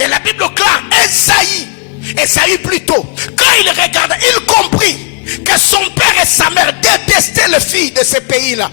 Et la Bible clare, Ésaü plutôt, quand il regarda, il comprit que son père et sa mère détestaient les filles de ces pays-là.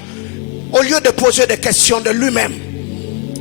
Au lieu de poser des questions de lui-même,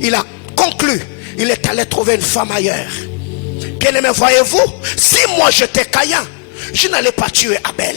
il a conclu, il est allé trouver une femme ailleurs. Bien-aimé, voyez-vous, si moi j'étais Caïn, je n'allais pas tuer Abel.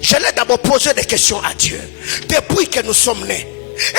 J'allais d'abord poser des questions à Dieu. Depuis que nous sommes nés,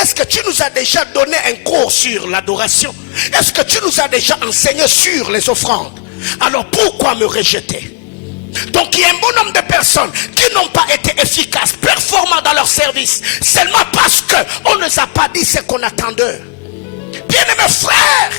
est-ce que tu nous as déjà donné un cours sur l'adoration? Est-ce que tu nous as déjà enseigné sur les offrandes? Alors pourquoi me rejeter? Donc il y a un bon nombre de personnes qui n'ont pas été efficaces, performants dans leur service, seulement parce qu'on ne nous a pas dit ce qu'on attend d'eux. Bien-aimés frères,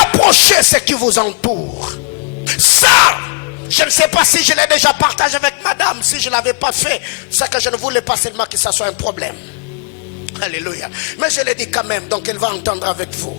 approchez ce qui vous entoure. Ça, je ne sais pas si je l'ai déjà partagé avec madame. Si je ne l'avais pas fait, c'est que je ne voulais pas seulement que ça soit un problème. Alléluia. Mais je l'ai dit quand même, donc elle va entendre avec vous.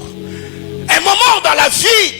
Un moment dans la vie,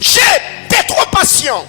j'étais trop patient.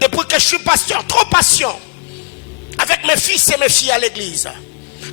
Depuis que je suis pasteur, trop patient avec mes fils et mes filles à l'église.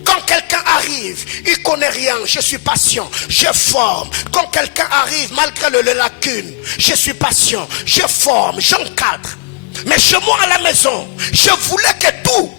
Quand quelqu'un arrive, il ne connaît rien, je suis patient, je forme. Quand quelqu'un arrive, malgré les lacunes, je suis patient, je forme, j'encadre. Mais chez moi à la maison, je voulais que tout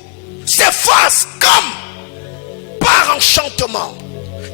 s'efface comme par enchantement.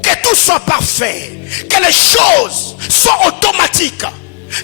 Que tout soit parfait, que les choses soient automatiques.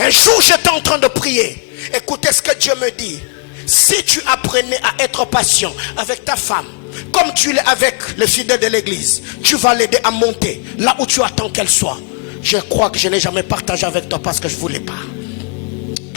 Un jour, j'étais en train de prier. Écoutez ce que Dieu me dit. Si tu apprenais à être patient avec ta femme, comme tu l'es avec les fidèles de l'église, tu vas l'aider à monter là où tu attends qu'elle soit. Je crois que je n'ai jamais partagé avec toi parce que je ne voulais pas.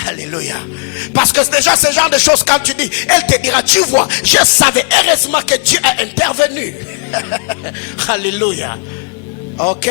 Alléluia. Parce que déjà ce genre de choses, quand tu dis, elle te dira, tu vois, je savais heureusement que Dieu a intervenu. Alléluia. Ok.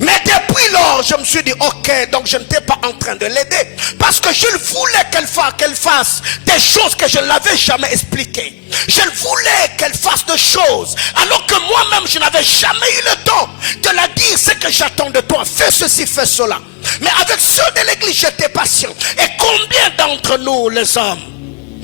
Mais depuis lors, je me suis dit, ok, donc je n'étais pas en train de l'aider. Parce que je voulais qu'elle fasse des choses que je ne l'avais jamais expliquées. Je voulais qu'elle fasse des choses, alors que moi-même, je n'avais jamais eu le temps de la dire ce que j'attends de toi. Fais ceci, fais cela. Mais avec ceux de l'église, j'étais patient. Et combien d'entre nous, les hommes,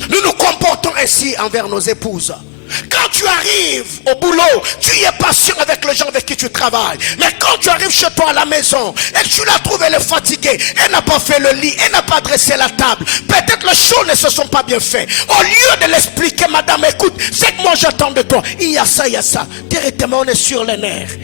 nous nous comportons ainsi envers nos épouses? Quand tu arrives au boulot, tu es patient avec les gens avec qui tu travailles. Mais quand tu arrives chez toi à la maison et que tu la trouves, elle est fatiguée, elle n'a pas fait le lit, elle n'a pas dressé la table, peut-être les choses ne se sont pas bien faites. Au lieu de l'expliquer, madame, écoute, c'est que moi j'attends de toi, il y a ça, il y a ça. Directement on est sur les nerfs.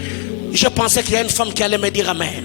Je pensais qu'il y a une femme qui allait me dire amen.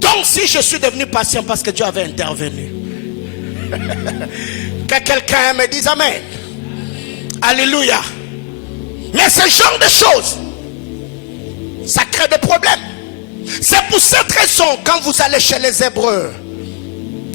Donc si je suis devenu patient parce que Dieu avait intervenu, que quelqu'un me dise amen. Alléluia. Mais ce genre de choses, ça crée des problèmes. C'est pour cette raison, quand vous allez chez les Hébreux,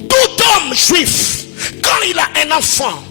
tout homme juif, quand il a un enfant,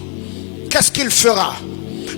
qu'est-ce qu'il fera?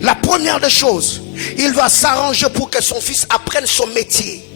La première des choses, il va s'arranger pour que son fils apprenne son métier,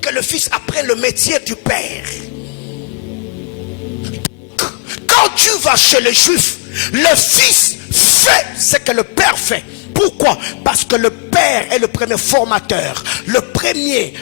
que le fils apprenne le métier du père. Quand tu vas chez les juifs, le fils fait ce que le père fait. Pourquoi? Parce que le père est le premier formateur. Le père est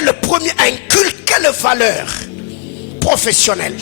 le premier à inculquer les valeurs professionnelles.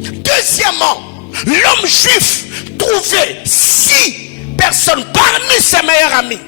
Deuxièmement, l'homme juif trouvait 6 personnes parmi ses meilleurs amis,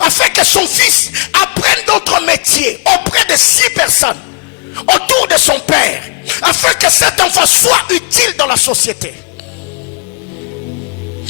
afin que son fils apprenne d'autres métiers auprès de 6 personnes autour de son père, afin que cet enfant soit utile dans la société.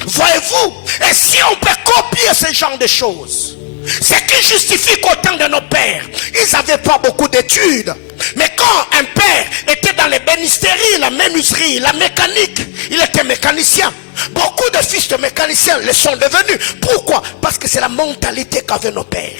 Voyez-vous, et si on peut copier ce genre de choses, ce qui justifie qu'au temps de nos pères, ils n'avaient pas beaucoup d'études. Mais quand un père était dans les bénisteries, la menuiserie, la mécanique, il était mécanicien. Beaucoup de fils de mécaniciens le sont devenus. Pourquoi? Parce que c'est la mentalité qu'avaient nos pères.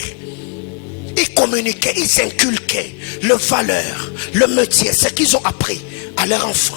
Ils communiquaient, ils inculquaient le valeur, le métier, ce qu'ils ont appris à leurs enfants.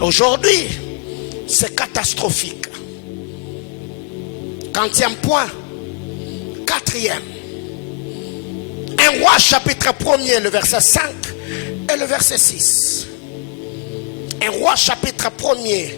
Aujourd'hui, c'est catastrophique. 40e point. 4e. 1 Roi chapitre 1er, le verset 5 et le verset 6. 1 Roi chapitre 1er,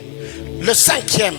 le 5e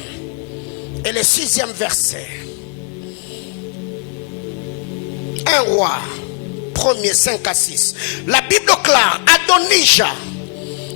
et le 6e verset. 1 Roi 1er, 5 à 6. La Bible clare, Adonijah,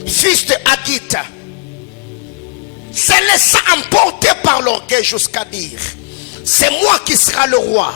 fils de Haggith, se laissa emporter par l'orgueil jusqu'à dire: c'est moi qui sera le roi.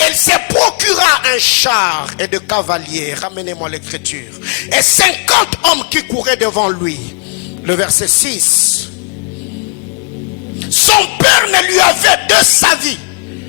Elle se procura un char et de cavaliers. Ramenez-moi l'écriture. Et 50 hommes qui couraient devant lui. Le verset 6. Son père ne lui avait de sa vie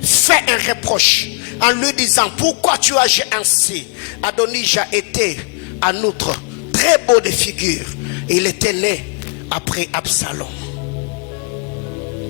fait un reproche en lui disant: pourquoi tu agis ainsi? Adonijah était en outre très beau de figure. Il était né après Absalom.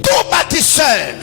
Tout bâtisseur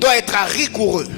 doit être rigoureux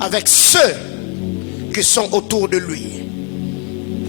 avec ceux qui sont autour de lui,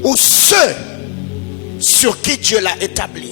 ou ceux sur qui Dieu l'a établi.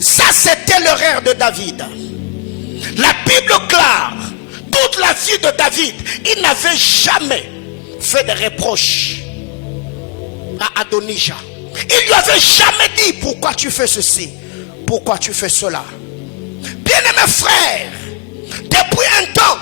Ça, c'était l'erreur de David. La Bible clare, toute la vie de David, il n'avait jamais fait de reproches à Adonijah. Il lui avait jamais dit: pourquoi tu fais ceci, pourquoi tu fais cela. Bien-aimés frères, depuis un temps,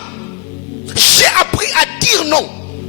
j'ai appris à dire non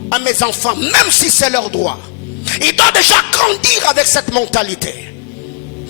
à mes enfants, même si c'est leur droit. Ils doivent déjà grandir avec cette mentalité.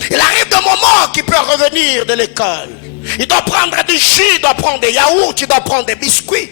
Il arrive des moments qu'il peut revenir de l'école. Il doit prendre du jus, il doit prendre des yaourts, il doit prendre des biscuits.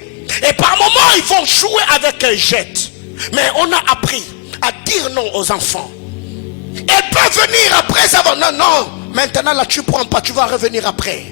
Et par moments, ils vont jouer avec un jet. Mais on a appris à dire non aux enfants. Elle peut venir après avoir... Non, non, maintenant là tu prends pas, tu vas revenir après.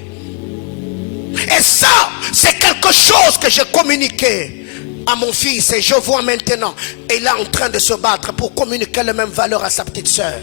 Et ça, c'est quelque chose que j'ai communiqué à mon fils. Et je vois maintenant, il est en train de se battre pour communiquer les mêmes valeurs à sa petite soeur.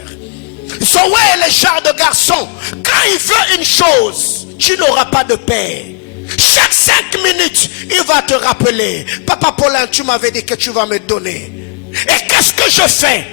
Zoé est le genre de garçon, quand il veut une chose, tu n'auras pas de paix. Chaque 5 minutes, il va te rappeler, Papa Paulin, tu m'avais dit que tu vas me donner. Et qu'est-ce que je fais?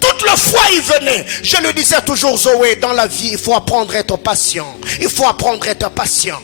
Toutes les fois il venait, je le disais toujours, Zoé, dans la vie, il faut apprendre à être patient. Il faut apprendre à être patient.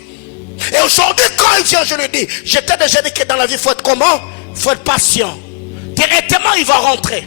Et aujourd'hui, quand il vient, je le dis, j'étais déjà dit que dans la vie, il faut être comment? Il faut être patient. Directement, il va rentrer.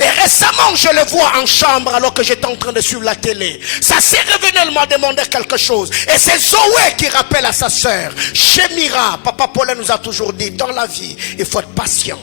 Et récemment, je le vois en chambre alors que j'étais en train de suivre la télé. Ça s'est révélé, elle m'a demandé quelque chose. Et c'est Zoé qui rappelle à sa soeur. Chez Mira, Papa Paulin nous a toujours dit, dans la vie, il faut être patient.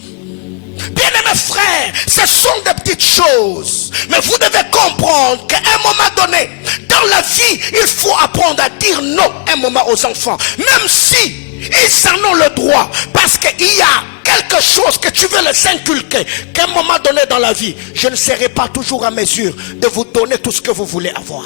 Bien-aimés frères, ce sont des petites choses. Mais vous devez comprendre qu'à un moment donné, dans la vie, il faut apprendre à dire non un moment aux enfants. Même si ils en ont le droit. Parce qu'il y a quelque chose que tu veux les inculquer. Qu'à un moment donné dans la vie, je ne serai pas toujours à mesure de vous donner tout ce que vous voulez avoir.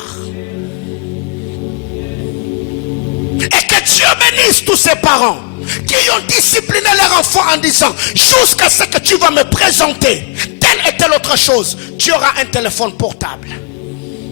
Et que Dieu bénisse tous ces parents qui ont discipliné leurs enfants en disant, jusqu'à ce que tu vas me présenter telle et telle autre chose, tu auras un téléphone portable.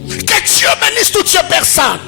Que Dieu bénisse toutes ces personnes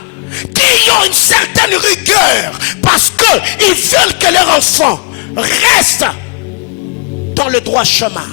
qui ont une certaine rigueur parce qu'ils veulent que leurs enfants restent dans le droit chemin.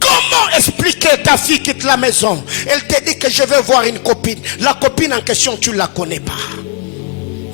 Comment expliquer ta fille quitte la maison? Elle te dit que je vais voir une copine. La copine en question, tu ne la connais pas.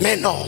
Mais non.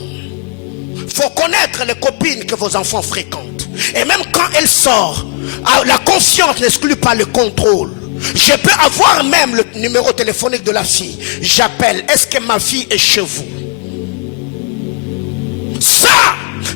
Il faut connaître les copines que vos enfants fréquentent. Et même quand elle sort, la confiance n'exclut pas le contrôle. Je peux avoir même le numéro téléphonique de la fille. J'appelle. Est-ce que ma fille est chez vous? Ça,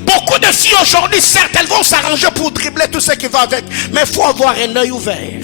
beaucoup de filles aujourd'hui, certes, elles vont s'arranger pour dribbler tout ce qui va avec. Mais il faut avoir un œil ouvert.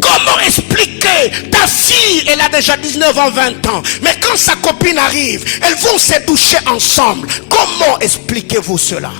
Comment expliquer? Ta fille, elle a déjà 19 ans, 20 ans. Mais quand sa copine arrive, elles vont se doucher ensemble. Comment expliquez-vous cela?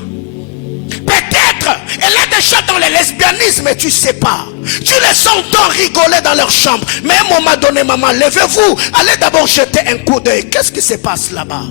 Peut-être, elle est déjà dans le lesbianisme et tu ne sais pas. Tu les entends rigoler dans leur chambre. Mais à un moment donné, maman, levez-vous. Allez d'abord jeter un coup d'œil. Qu'est-ce qui se passe là-bas?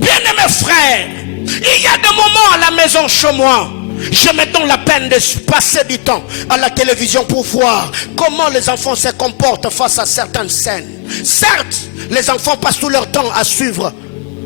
Bien-aimés frères, il y a des moments à la maison chez moi, je me donne la peine de passer du temps à la télévision pour voir comment les enfants se comportent face à certaines scènes. Certes, les enfants passent tout leur temps à suivre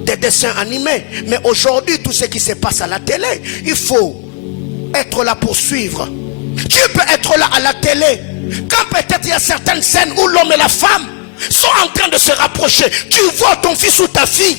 des dessins animés, mais aujourd'hui, tout ce qui se passe à la télé, il faut être là pour suivre. Tu peux être là à la télé, quand peut-être il y a certaines scènes où l'homme et la femme sont en train de se rapprocher. Tu vois ton fils ou ta fille.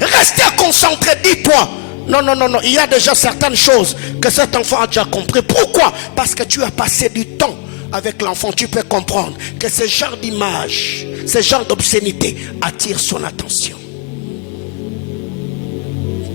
Restez concentré, dis-toi. Non, non, non, non, il y a déjà certaines choses que cet enfant a déjà compris. Pourquoi? Parce que tu as passé du temps avec l'enfant. Tu peux comprendre que ce genre d'image, ce genre d'obscénité attire son attention.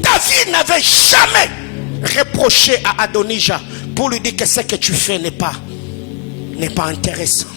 David n'avait jamais reproché à Adonijah pour lui dire que ce que tu fais n'est pas intéressant.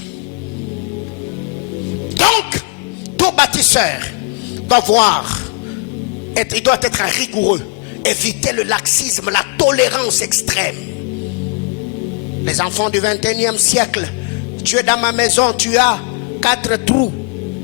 Donc, tout bâtisseur doit voir, il doit être rigoureux. Éviter le laxisme, la tolérance extrême. Les enfants du 21e siècle, tu es dans ma maison, tu as 4 trous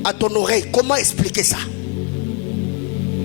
à ton oreille. Comment expliquer ça?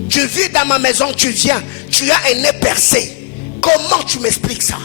Tu vis dans ma maison, tu viens, tu as un nez percé. Comment tu m'expliques ça?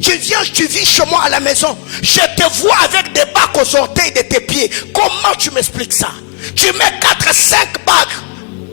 Tu viens, tu vis chez moi à la maison, je te vois avec des bacs aux orteils de tes pieds. Comment tu m'expliques ça? Tu mets 4-5 bacs.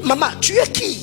Maman, tu es qui?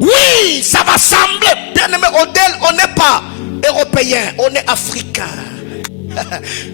Oui, ça va sembler, bien aimé Odel, on n'est pas européen, on est africain.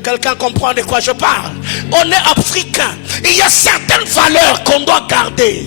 Quelqu'un comprend de quoi je parle? On est africain. Il y a certaines valeurs qu'on doit garder.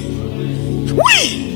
Oui.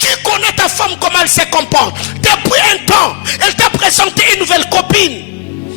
Tu connais ta femme, comment elle se comporte. Depuis un temps, elle t'a présenté une nouvelle copine.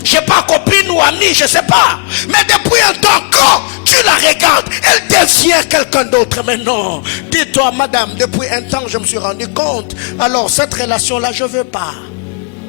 Je sais pas, copine ou amie, je sais pas. Mais depuis un temps, quand tu tu la regardes, elle devient quelqu'un d'autre. Mais non, dis-toi, madame, depuis un temps, je me suis rendu compte. Alors, cette relation-là, je ne veux pas.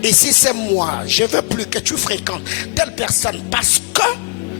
Et si c'est moi, je ne veux plus que tu fréquentes telle personne. Parce que,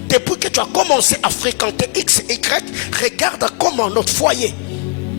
depuis que tu as commencé à fréquenter X et Y, regarde comment notre foyer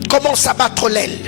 commence à battre l'aile.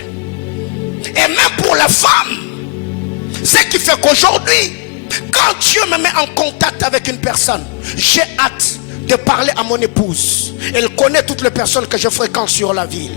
Et même pour la femme, ce qui fait qu'aujourd'hui, quand Dieu me met en contact avec une personne, j'ai hâte de parler à mon épouse. Elle connaît toutes les personnes que je fréquente sur la ville.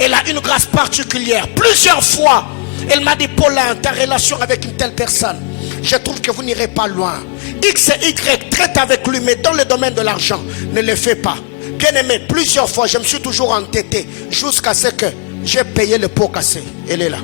Elle a une grâce particulière. Plusieurs fois, elle m'a dit, Paulin, ta relation avec une telle personne, je trouve que vous n'irez pas loin. X et Y, traite avec lui, mais dans le domaine de l'argent, ne le fais pas. Bien aimé, plusieurs fois, je me suis toujours entêté jusqu'à ce que j'ai payé le pot cassé. Elle est là.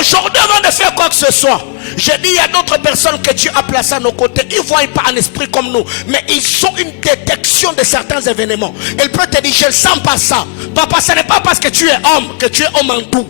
Aujourd'hui, avant de faire quoi que ce soit, j'ai dit, il y a d'autres personnes que Dieu a placées à nos côtés. Ils ne voient pas un esprit comme nous, mais ils ont une détection de certains événements. Elle peut te dire, je ne sens pas ça. Papa, ce n'est pas parce que tu es homme en tout.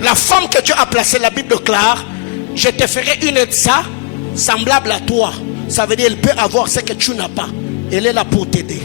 La femme que Dieu a placée, la Bible déclare, je te ferai une ça semblable à toi. Ça veut dire, elle peut avoir ce que tu n'as pas. Elle est là pour t'aider.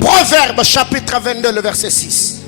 Proverbe chapitre 22, le verset 6.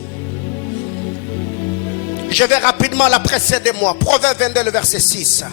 Je vais rapidement la précéder moi. Proverbe 22, le verset 6.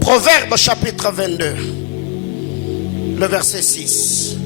Proverbe chapitre 22, le verset 6.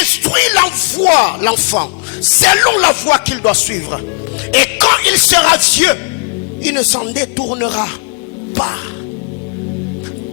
Instruis l'enfant selon la voie qu'il doit suivre. Et quand il sera vieux, il ne s'en détournera pas.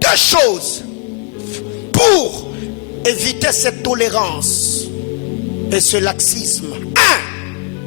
Deux choses pour éviter cette tolérance et ce laxisme.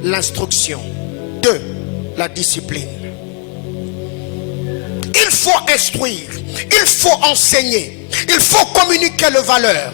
1. L'instruction. 2. La discipline. Il faut instruire, il faut enseigner, il faut communiquer les valeurs.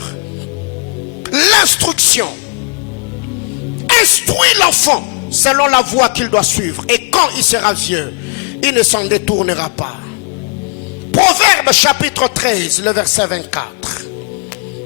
L'instruction. Instruis l'enfant selon la voie qu'il doit suivre. Et quand il sera vieux, il ne s'en détournera pas. Proverbe chapitre 13, le verset 24.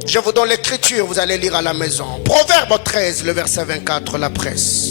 Je vous donne l'écriture, vous allez lire à la maison. Proverbe 13, le verset 24, la presse.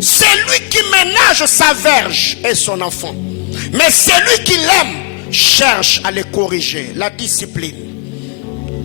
Celui qui ménage sa verge est son enfant. Mais celui qui l'aime cherche à le corriger. La discipline.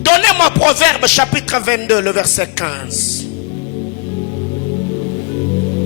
Donnez-moi Proverbe chapitre 22, le verset 15.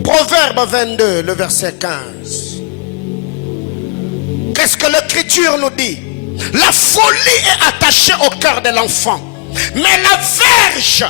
Proverbe 22, le verset 15. Qu'est-ce que l'écriture nous dit? La folie est attachée au cœur de l'enfant, mais la verge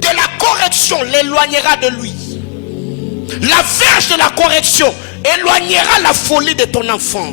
de la correction l'éloignera de lui. La verge de la correction éloignera la folie de ton enfant.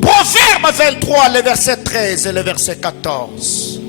Proverbe 23, le verset 13 et le verset 14.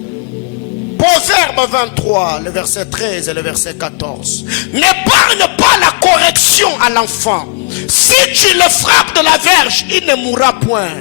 Proverbe 23, le verset 13 et le verset 14. N'épargne pas la correction à l'enfant. Si tu le frappes de la verge, il ne mourra point.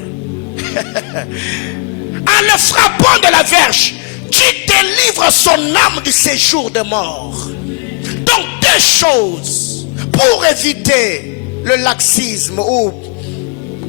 En le frappant de la verge, tu délivres son âme du séjour de mort. Donc deux choses pour éviter le laxisme ou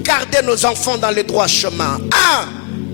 garder nos enfants dans le droit chemin. 1.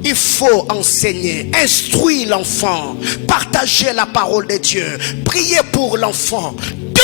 Il faut enseigner, instruire l'enfant, partager la parole de Dieu, prier pour l'enfant. 2.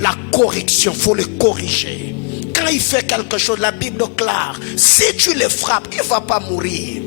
La correction, il faut le corriger. Quand il fait quelque chose, la Bible déclare, si tu le frappes, il ne va pas mourir.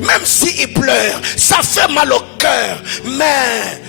Même s'il pleure, ça fait mal au cœur. Mais,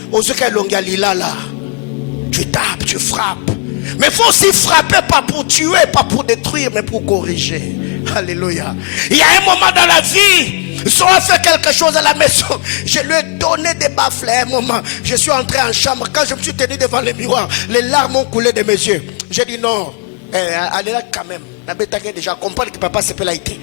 tu tapes, tu frappes. Mais il faut aussi frapper, pas pour tuer, pas pour détruire, mais pour corriger. Alléluia. Il y a un moment dans la vie, si on a fait quelque chose à la maison, je lui ai donné des baffles. À un moment, je suis entré en chambre. Quand je me suis tenu devant le miroir, les larmes ont coulé de mes yeux. J'ai dit non, allez là quand même. La bête a déjà compris que papa c'est pénalité.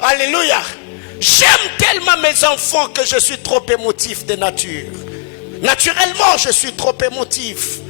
Alléluia. J'aime tellement mes enfants que je suis trop émotif de nature. Naturellement, je suis trop émotif.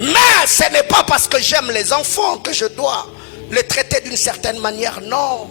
Mais ce n'est pas parce que j'aime les enfants que je dois les traiter d'une certaine manière. Non.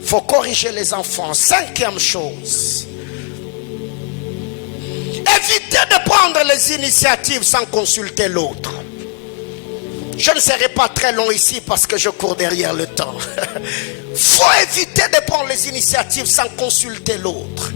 Il faut corriger les enfants. 5e chose. Évitez de prendre les initiatives sans consulter l'autre. Je ne serai pas très long ici parce que je cours derrière le temps. Faut éviter de prendre les initiatives sans consulter l'autre.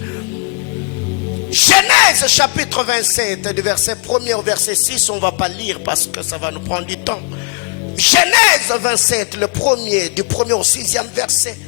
Genèse chapitre 27, du verset 1er au verset 6, on ne va pas lire parce que ça va nous prendre du temps. Genèse 27, le premier, du 1er au 6e verset.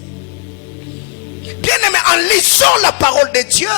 Bien aimé, en lisant la parole de Dieu,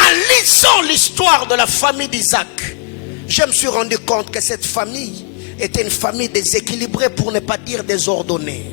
en lisant l'histoire de la famille d'Isaac, je me suis rendu compte que cette famille était une famille déséquilibrée, pour ne pas dire désordonnée.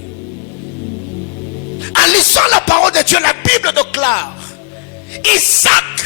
En lisant la parole de Dieu, la Bible déclare: Isaac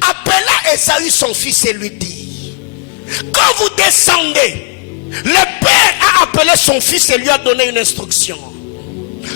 appela Ésaü son fils et lui dit: quand vous descendez, le père a appelé son fils et lui a donné une instruction.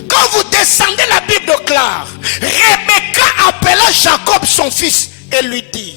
Quand vous descendez, la Bible déclare: Rebecca appela Jacob son fils et lui dit.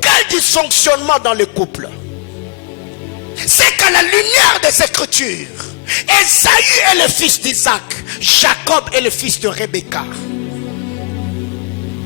Quel dysfonctionnement dans le couple! C'est qu'à la lumière des Écritures, Ésaü est le fils d'Isaac, Jacob est le fils de Rebecca.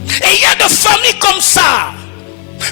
Et il y a des familles comme ça.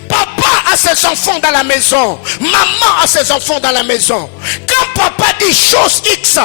Papa a ses enfants dans la maison, maman a ses enfants dans la maison. Quand papa dit chose X,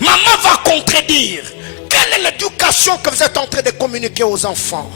maman va contredire. Quelle est l'éducation que vous êtes en train de communiquer aux enfants?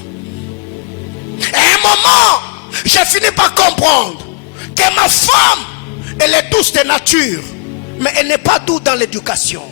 Et à un moment, j'ai fini par comprendre que ma femme, elle est douce de nature, mais elle n'est pas douce dans l'éducation.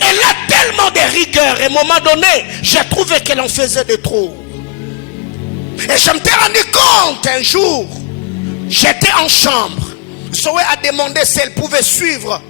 Elle a tellement de rigueur, et à un moment donné, j'ai trouvé qu'elle en faisait de trop. Et je me suis rendu compte un jour, j'étais en chambre. Zoé a demandé si elle pouvait suivre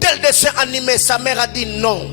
tel dessin animé. Sa mère a dit non.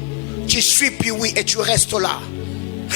Tu suis puis oui et tu restes là.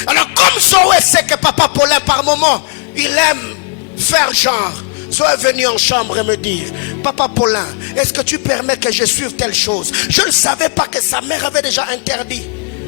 Alors comme Zoé sait que papa Paulin par moment, il aime faire genre, Zoé est venu en chambre et me dire: papa Paulin, est-ce que tu permets que je suive telle chose? Je ne savais pas que sa mère avait déjà interdit.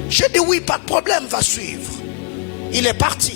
J'ai dit oui, pas de problème, va suivre. Il est parti.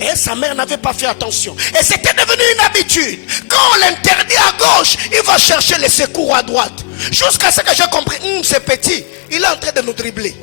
Et sa mère n'avait pas fait attention. Et c'était devenu une habitude. Quand on l'interdit à gauche, il va chercher les secours à droite. Jusqu'à ce que j'ai compris, c'est petit, il est en train de nous dribbler.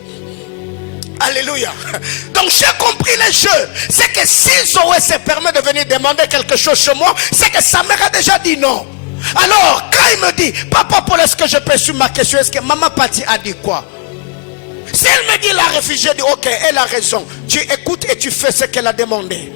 Alléluia. Donc j'ai compris le jeu. C'est que si Zoé se permet de venir demander quelque chose chez moi, c'est que sa mère a déjà dit non. Alors quand il me dit: papa Paul, est-ce que je peux suivre ma question? Est-ce que maman Patti a dit quoi? Si elle me dit la réfugiée, dit ok, elle a raison. Tu écoutes et tu fais ce qu'elle a demandé.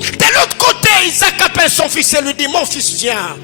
De l'autre côté, Isaac appelle son fils et lui dit: mon fils, viens,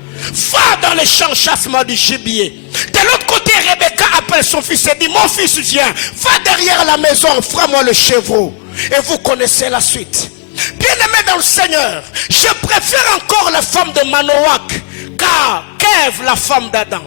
va dans les champs, chasse-moi du gibier. De l'autre côté, Rebecca appelle son fils et dit: mon fils, viens, va derrière la maison, frappe-moi le chevreau. Et vous connaissez la suite. Bien-aimé dans le Seigneur, je préfère encore la femme de Manoach car qu'Ève, la femme d'Adam.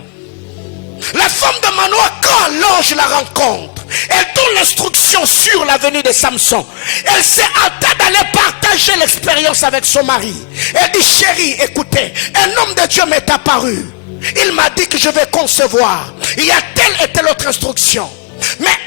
La femme de Manoach, quand l'ange la rencontre, elle donne l'instruction sur la venue de Samson. Elle s'est hâtée d'aller partager l'expérience avec son mari. Elle dit: chérie, écoutez, un homme de Dieu m'est apparu. Il m'a dit que je vais concevoir. Il y a telle et telle autre instruction. Mais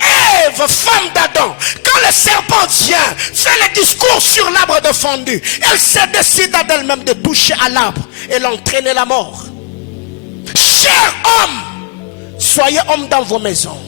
Ève, femme d'Adam, quand le serpent vient, fait le discours sur l'arbre défendu, elle se décide d'elle-même de toucher à l'arbre et l'entraîner la mort. Cher homme, soyez homme dans vos maisons.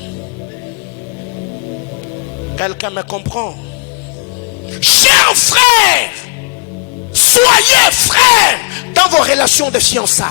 Quelqu'un me comprend? Chers frères, soyez frères dans vos relations de fiançailles.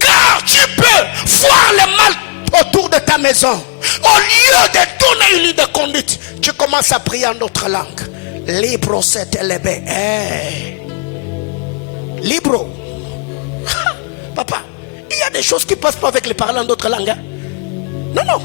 Car tu peux voir le mal autour de ta maison. Au lieu de donner une ligne de conduite, tu commences à prier en autre langue. Libro c'est élevé. Libro. Papa, il y a des choses qui ne passent pas avec les parlants d'autres langues. Hein? Non, non.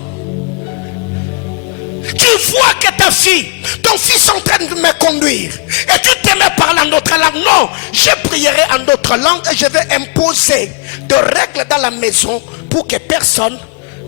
Tu vois que ta fille, ton fils est en train de me conduire et tu te mets parler en d'autres langues. Non, je prierai en d'autres langues et je vais imposer des règles dans la maison pour que personne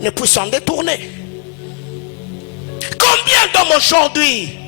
ne puisse s'en détourner. Combien d'hommes aujourd'hui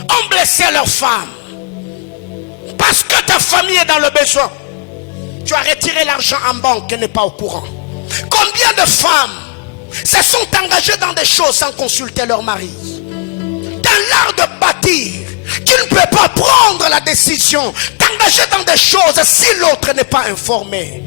ont blessé leur femme parce que ta famille est dans le besoin? Tu as retiré l'argent en banque et n'est pas au courant. Combien de femmes se sont engagées dans des choses sans consulter leur mari? Dans l'art de bâtir, tu ne peux pas prendre la décision d'engager dans des choses si l'autre n'est pas informé.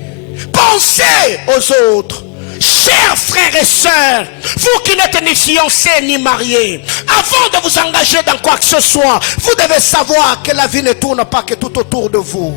Pensez aux autres. Chers frères et sœurs, vous qui n'êtes ni fiancés ni mariés, avant de vous engager dans quoi que ce soit, vous devez savoir que la vie ne tourne pas que tout autour de vous.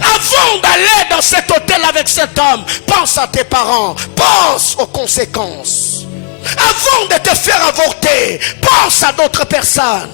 Avant d'aller dans cet hôtel avec cet homme, pense à tes parents, pense aux conséquences. Avant de te faire avorter, pense à d'autres personnes.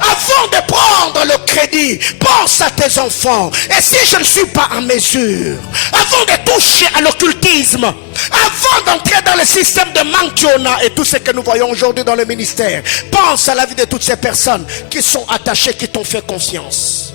Avant de prendre le crédit, pense à tes enfants. Et si je ne suis pas en mesure, avant de toucher à l'occultisme, avant d'entrer dans le système de Mankiona et tout ce que nous voyons aujourd'hui dans le ministère, pense à la vie de toutes ces personnes qui sont attachées, qui t'ont fait confiance.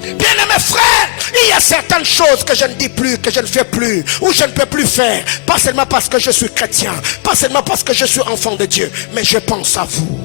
Bien-aimés frères, il y a certaines choses que je ne dis plus, que je ne fais plus, ou je ne peux plus faire, pas seulement parce que je suis chrétien, pas seulement parce que je suis enfant de Dieu, mais je pense à vous.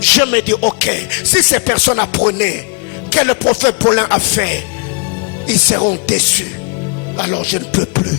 Je me dis, ok, si ces personnes apprenaient que le prophète Paulin a fait, ils seront déçus. Alors je ne peux plus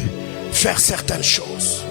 faire certaines choses.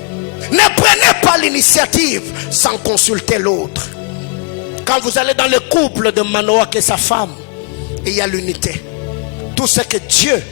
Ne prenez pas l'initiative sans consulter l'autre. Quand vous allez dans le couple de Manoach et sa femme, il y a l'unité. Tout ce que Dieu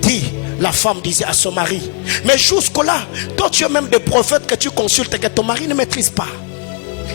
dit, la femme disait à son mari. Mais jusque-là, toi tu es même des prophètes que tu consultes et que ton mari ne maîtrise pas.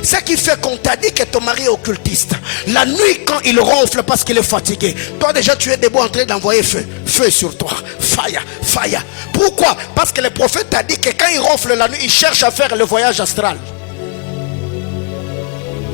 Ce qui fait qu'on t'a dit que ton mari est occultiste. La nuit quand il ronfle parce qu'il est fatigué, toi déjà tu es debout en train d'envoyer feu. Feu sur toi. Fire, fire. Pourquoi? Parce que le prophète t'a dit que quand il ronfle la nuit, il cherche à faire le voyage astral.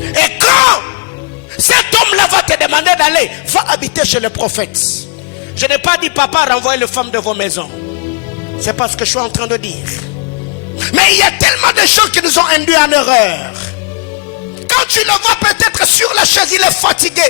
Et quand cet homme-là va te demander d'aller, va habiter chez le prophète. Je n'ai pas dit papa renvoyez les femmes de vos maisons. C'est pas ce que je suis en train de dire. Mais il y a tellement de gens qui nous ont induits en erreur. Quand tu le vois peut-être sur la chaise, il est fatigué.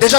Déjà,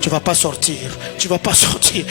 tu ne vas pas sortir. Tu ne vas pas sortir.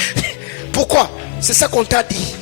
Pourquoi? C'est ça qu'on t'a dit.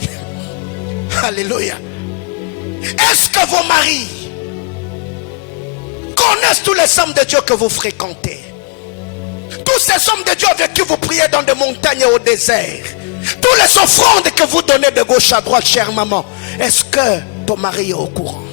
Alléluia. Est-ce que vos maris connaissent tous les hommes de Dieu que vous fréquentez? Tous ces hommes de Dieu avec qui vous priez dans des montagnes et au désert. Tous les offrandes que vous donnez de gauche à droite, chère maman. Est-ce que ton mari est au courant?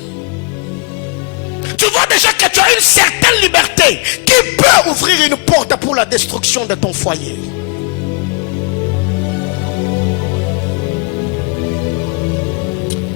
Tu vois déjà que tu as une certaine liberté qui peut ouvrir une porte pour la destruction de ton foyer.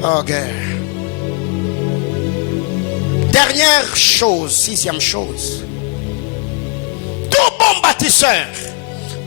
Ok. Dernière chose, sixième chose. Tout bon bâtisseur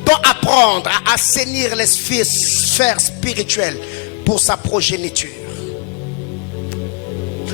doit apprendre à assainir les sphères spirituelles pour sa progéniture.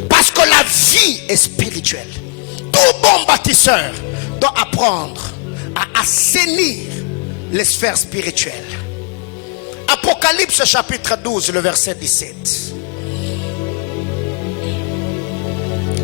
Parce que la vie est spirituelle. Tout bon bâtisseur doit apprendre à assainir les sphères spirituelles. Apocalypse chapitre 12, le verset 17.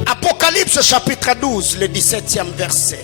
Apocalypse chapitre 12, le 17e verset.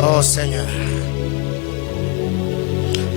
Oh Seigneur.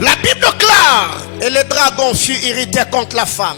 La Bible déclare, et le dragon fut irrité contre la femme.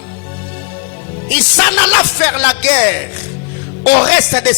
Il s'en alla faire la guerre au reste de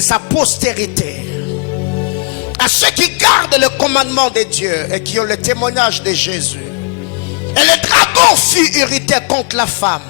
sa postérité. À ceux qui gardent le commandement de Dieu et qui ont le témoignage de Jésus. Et le dragon fut irrité contre la femme.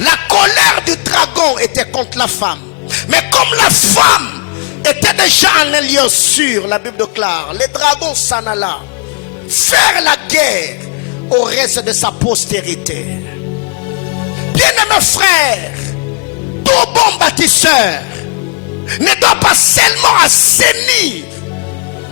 La colère du dragon était contre la femme. Mais comme la femme était déjà en un lieu sûr, la Bible déclare, le dragon s'en alla faire la guerre au reste de sa postérité. Bien-aimés frères, tout bon bâtisseur ne doit pas seulement assainir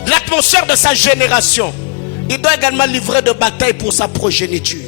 l'atmosphère de sa génération, il doit également livrer de bataille pour sa progéniture.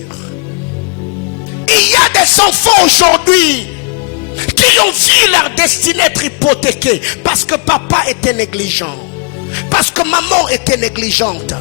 Il y a des enfants aujourd'hui qui ont vu leur destinée être hypothéquée parce que papa était négligent, parce que maman était négligente.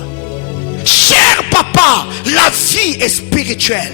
Cher papa, la vie est spirituelle.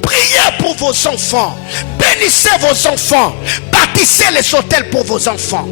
Priez pour vos enfants, bénissez vos enfants, bâtissez les autels pour vos enfants.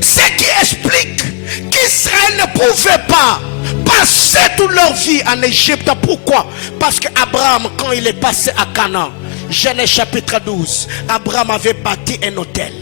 Ce qui explique qu'Israël ne pouvait pas passer toute leur vie en Égypte. Pourquoi? Parce qu'Abraham, quand il est passé à Canaan, Genèse chapitre 12, Abraham avait bâti un hôtel.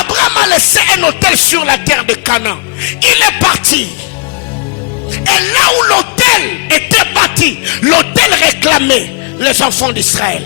Abraham a laissé un hôtel sur la terre de Canaan. Il est parti. Et là où l'hôtel était bâti, l'hôtel réclamait les enfants d'Israël.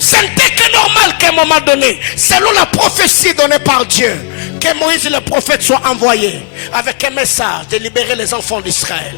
Ce n'était que normal qu'à un moment donné, selon la prophétie donnée par Dieu, que Moïse le prophète soit envoyé avec un message de libérer les enfants d'Israël.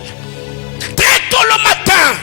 Très tôt le matin,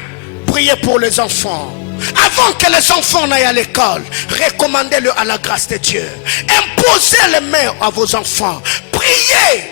priez pour les enfants. Avant que les enfants n'aillent à l'école, recommandez-le à la grâce de Dieu. Imposez les mains à vos enfants. Priez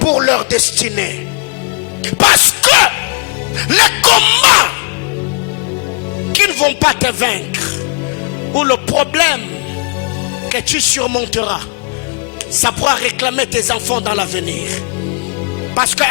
pour leur destinée. Parce que les combats qui ne vont pas te vaincre, ou le problème que tu surmonteras, ça pourra réclamer tes enfants dans l'avenir. Parce que,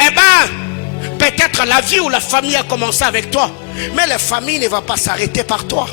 peut-être la vie ou la famille a commencé avec toi, mais la famille ne va pas s'arrêter par toi.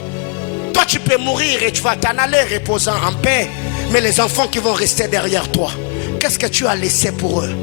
Toi, tu peux mourir et tu vas t'en aller reposant en paix, mais les enfants qui vont rester derrière toi, qu'est-ce que tu as laissé pour eux?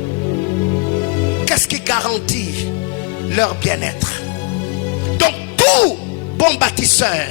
Qu'est-ce qui garantit leur bien-être? Donc, tout bon bâtisseur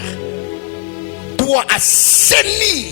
doit assainir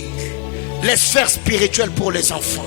les sphères spirituelles pour les enfants.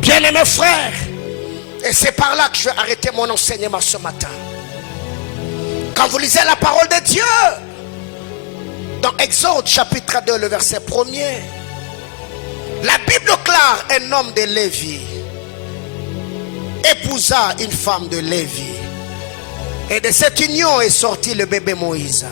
Bien-aimés frères, et c'est par là que je vais arrêter mon enseignement ce matin. Quand vous lisez la parole de Dieu, dans Exode chapitre 2, le verset 1er, la Bible déclare un homme de Lévi épousa une femme de Lévi. Et de cette union est sorti le bébé Moïse.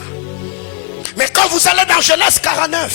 Mais quand vous allez dans Genèse 49,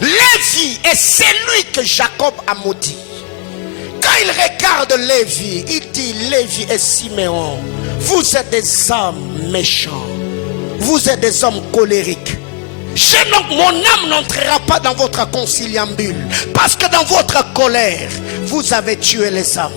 Lévi est celui que Jacob a maudit. Quand il regarde Lévi, il dit: Lévi et Siméon, vous êtes des hommes méchants, vous êtes des hommes colériques. Mon âme n'entrera pas dans votre conciliambule, parce que dans votre colère, vous avez tué les hommes.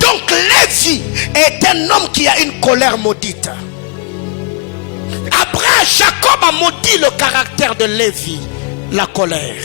Donc Lévi est un homme qui a une colère maudite. Après, Jacob a maudit le caractère de Lévi, la colère.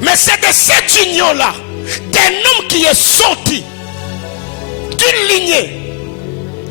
Mais c'est de cette union-là, d'un homme qui est sorti d'une lignée,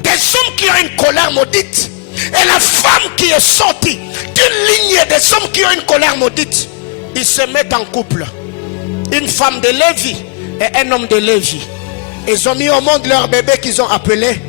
des hommes qui ont une colère maudite, et la femme qui est sortie d'une lignée des hommes qui ont une colère maudite, ils se mettent en couple. Une femme de Lévi et un homme de Lévi. Ils ont mis au monde leur bébé qu'ils ont appelé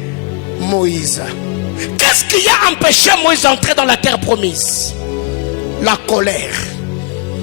Moïse. Qu'est-ce qui a empêché Moïse d'entrer dans la terre promise? La colère.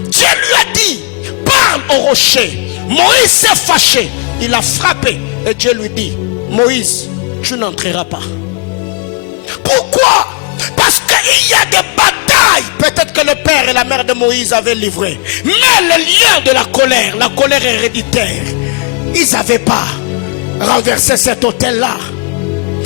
Dieu lui a dit: parle au rocher. Moïse s'est fâché, il a frappé, et Dieu lui dit: Moïse, tu n'entreras pas. Pourquoi? Parce qu'il y a des batailles, peut-être que le père et la mère de Moïse avaient livré, mais le lien de la colère héréditaire, ils n'avaient pas renversé cet hôtel-là.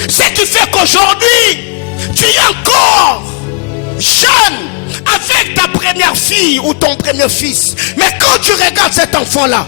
Ce qui fait qu'aujourd'hui, tu es encore jeune avec ta première fille ou ton premier fils. Mais quand tu regardes cet enfant-là,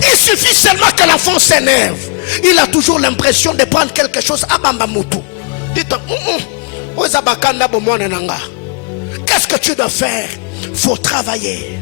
il suffit seulement que l'enfant s'énerve. Il a toujours l'impression de prendre quelque chose à Bambamoutou. Dites-toi, qu'est-ce que tu dois faire? Il faut travailler.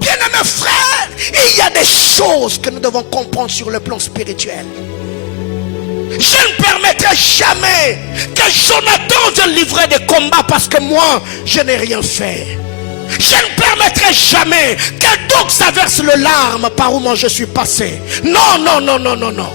Bien-aimés frères, il y a des choses que nous devons comprendre sur le plan spirituel. Je ne permettrai jamais que Jonathan vienne livrer des combats parce que moi, je n'ai rien fait. Je ne permettrai jamais que donc ça verse le larme par où moi je suis passé. Non, non, non, non, non, non.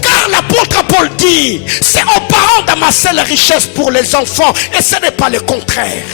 Car l'apôtre Paul dit: c'est aux parents d'amasser la richesse pour les enfants, et ce n'est pas le contraire.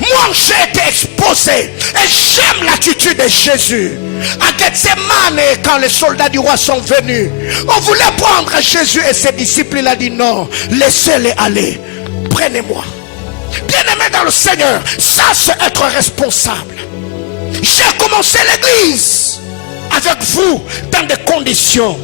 Moi j'ai été exposé et j'aime l'attitude de Jésus. À Gethsemane, quand les soldats du roi sont venus, on voulait prendre Jésus et ses disciples. Il a dit: non, laissez-les aller, prenez-moi. Bien-aimé dans le Seigneur, ça c'est être responsable. J'ai commencé l'église avec vous dans des conditions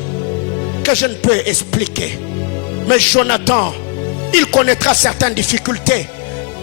que je ne peux expliquer. Mais Jonathan, il connaîtra certaines difficultés,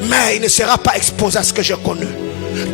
mais il ne sera pas exposé à ce que j'ai connu.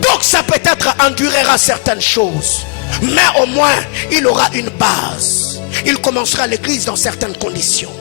Donc ça peut-être endurera certaines choses, mais au moins il aura une base. Il commencera l'église dans certaines conditions.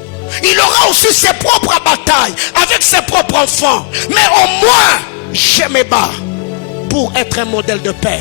Il aura aussi ses propres batailles avec ses propres enfants, mais au moins je me bats pour être un modèle de père.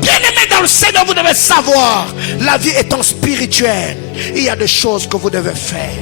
Bien-aimé dans le Seigneur, vous devez savoir, la vie étant spirituelle, il y a des choses que vous devez faire.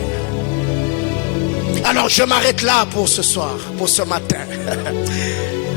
Alors je m'arrête là pour ce soir, pour ce matin.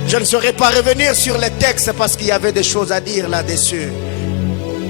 Je ne saurais pas revenir sur les textes parce qu'il y avait des choses à dire là-dessus,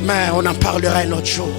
mais on en parlera un autre jour.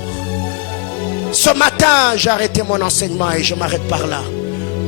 Ce matin, j'ai arrêté mon enseignement et je m'arrête par là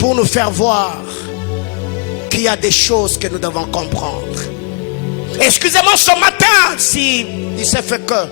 pour nous faire voir qu'il y a des choses que nous devons comprendre. Excusez-moi ce matin si il s'est fait que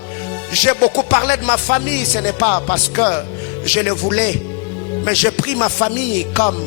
j'ai beaucoup parlé de ma famille. Ce n'est pas parce que je le voulais, mais j'ai pris ma famille comme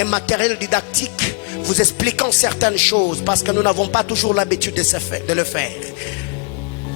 un matériel didactique vous expliquant certaines choses parce que nous n'avons pas toujours l'habitude de le faire.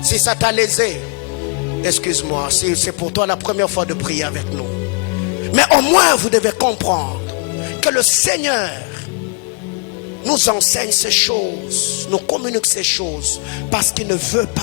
Si ça t'a lésé, excuse-moi, si c'est pour toi la première fois de prier avec nous. Mais au moins vous devez comprendre que le Seigneur nous enseigne ces choses, nous communique ces choses parce qu'il ne veut pas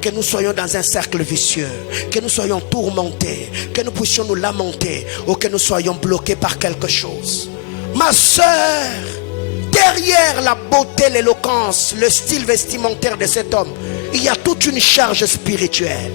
que nous soyons dans un cercle vicieux, que nous soyons tourmentés, que nous puissions nous lamenter ou que nous soyons bloqués par quelque chose. Ma soeur, derrière la beauté, l'éloquence, le style vestimentaire de cet homme, il y a toute une charge spirituelle.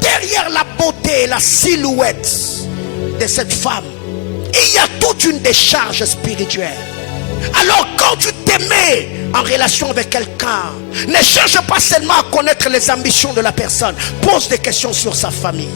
Derrière la beauté, la silhouette de cette femme, il y a toute une décharge spirituelle. Alors quand tu te mets en relation avec quelqu'un, ne cherche pas seulement à connaître les ambitions de la personne. Pose des questions sur sa famille.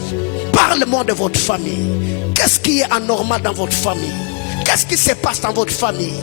Parle-moi de votre famille. Qu'est-ce qui est anormal dans votre famille? Qu'est-ce qui se passe dans votre famille?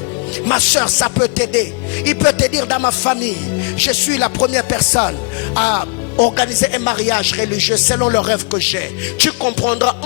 Ma soeur, ça peut t'aider. Il peut te dire, dans ma famille, je suis la première personne à organiser un mariage religieux selon le rêve que j'ai. Tu comprendras,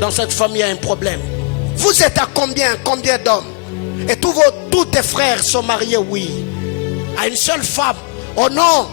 dans cette famille il y a un problème. Vous êtes à combien d'hommes? Et tous tes frères sont mariés, oui, à une seule femme. Oh non,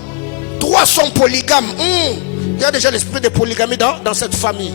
3 sont polygames. Il y a déjà l'esprit de polygamie dans cette famille.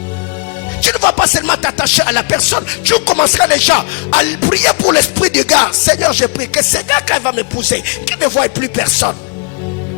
Tu ne vas pas seulement t'attacher à la personne, tu commenceras déjà à prier pour l'esprit du gars. Seigneur, je prie que ce gars, quand il va m'épouser, qu'il ne voie plus personne.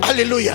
Alléluia.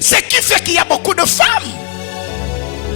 Ce qui fait qu'il y a beaucoup de femmes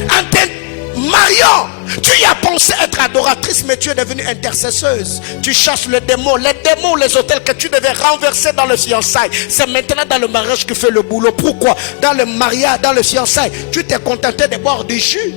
en te mariant. Tu y as pensé être adoratrice, mais tu es devenue intercesseuse. Tu chasses les démons, les hôtels que tu devais renverser dans le fiançailles. C'est maintenant dans le mariage que tu fais le boulot. Pourquoi? Dans le mariage, dans le fiançailles, tu t'es contenté de boire du jus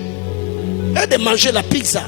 et de manger la pizza,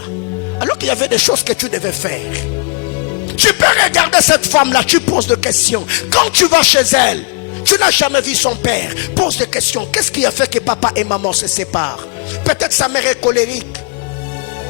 alors qu'il y avait des choses que tu devais faire. Tu peux regarder cette femme-là, tu poses des questions. Quand tu vas chez elle, tu n'as jamais vu son père. Pose des questions. Qu'est-ce qui a fait que papa et maman se séparent? Peut-être sa mère est colérique.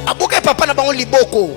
Abouke papa n'a pas un liboko.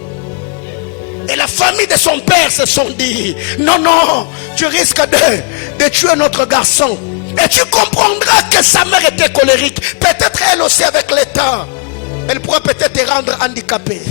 Et la famille de son père se sont dit, non, tu risques de tuer notre garçon. Et tu comprendras que sa mère était colérique. Peut-être elle aussi avec le temps, elle pourra peut-être te rendre handicapé.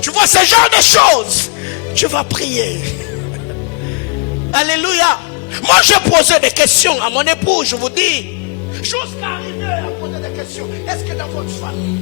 Tu vois ce genre de choses, tu vas prier. Alléluia. Moi j'ai posé des questions à mon époux, je vous dis. Jusqu'à arriver à poser des questions. Est-ce que dans votre famille,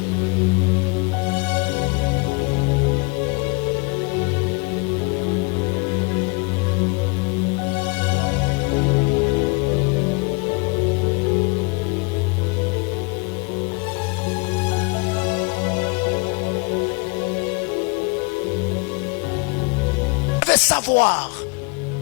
je veux savoir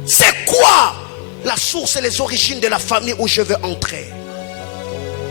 c'est quoi la source et les origines de la famille où je veux entrer.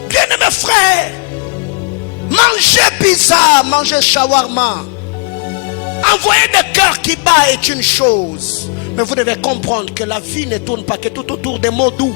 Bien-aimés frères, manger pizza, manger shawarma, envoyer des cœurs qui battent est une chose. Mais vous devez comprendre que la vie ne tourne pas que tout autour des mots doux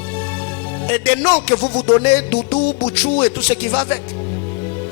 et des noms que vous vous donnez, Doudou, Bouchou et tout ce qui va avec.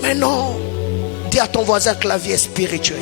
Mais non, dis à ton voisin que la vie est spirituelle.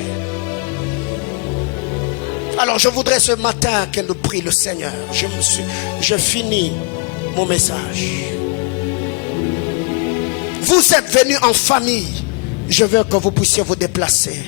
Alors je voudrais ce matin que nous prie le Seigneur. Je finis mon message. Vous êtes venus en famille. Je veux que vous puissiez vous déplacer.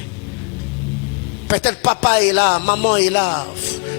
Peut-être papa est là, maman est là,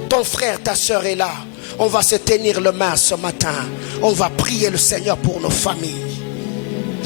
ton frère, ta soeur est là. On va se tenir le main ce matin. On va prier le Seigneur pour nos familles.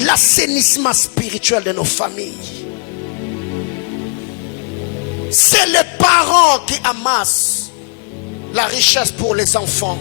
L'assainissement spirituel de nos familles. C'est les parents qui amassent la richesse pour les enfants.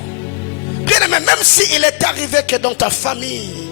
Bien aimé, même s'il est arrivé que dans ta famille,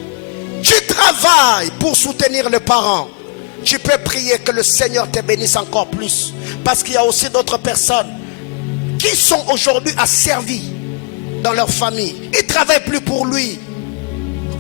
tu travailles pour soutenir les parents, tu peux prier que le Seigneur te bénisse encore plus. Parce qu'il y a aussi d'autres personnes qui sont aujourd'hui asservies dans leur famille. Ils ne travaillent plus pour lui.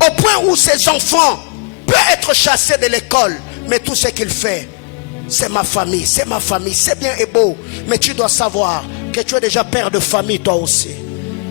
Au point où ses enfants peuvent être chassés de l'école. Mais tout ce qu'il fait, c'est ma famille, c'est ma famille, c'est bien et beau. Mais tu dois savoir que tu es déjà père de famille toi aussi.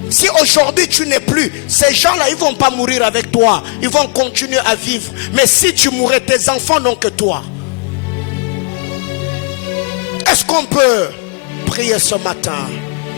Si aujourd'hui tu n'es plus, ces gens-là, ils ne vont pas mourir avec toi. Ils vont continuer à vivre. Mais si tu mourrais, tes enfants n'ont que toi. Est-ce qu'on peut prier ce matin?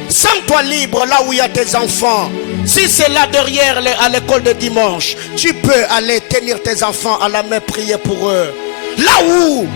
Sens-toi libre là où il y a tes enfants. Si c'est là derrière à l'école de dimanche, tu peux aller tenir tes enfants à la main, prier pour eux. Là où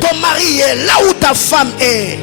ton ton mari est, là où ta femme est.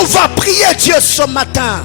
On va prier Dieu ce matin.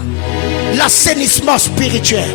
L'assainissement spirituel.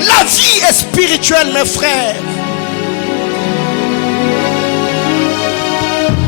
La vie est spirituelle, mes frères.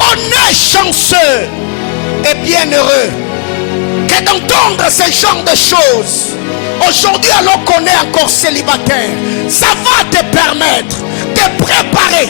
On est chanceux et bienheureux que d'entendre ce genre de choses. Aujourd'hui, alors qu'on est encore célibataire, ça va te permettre de préparer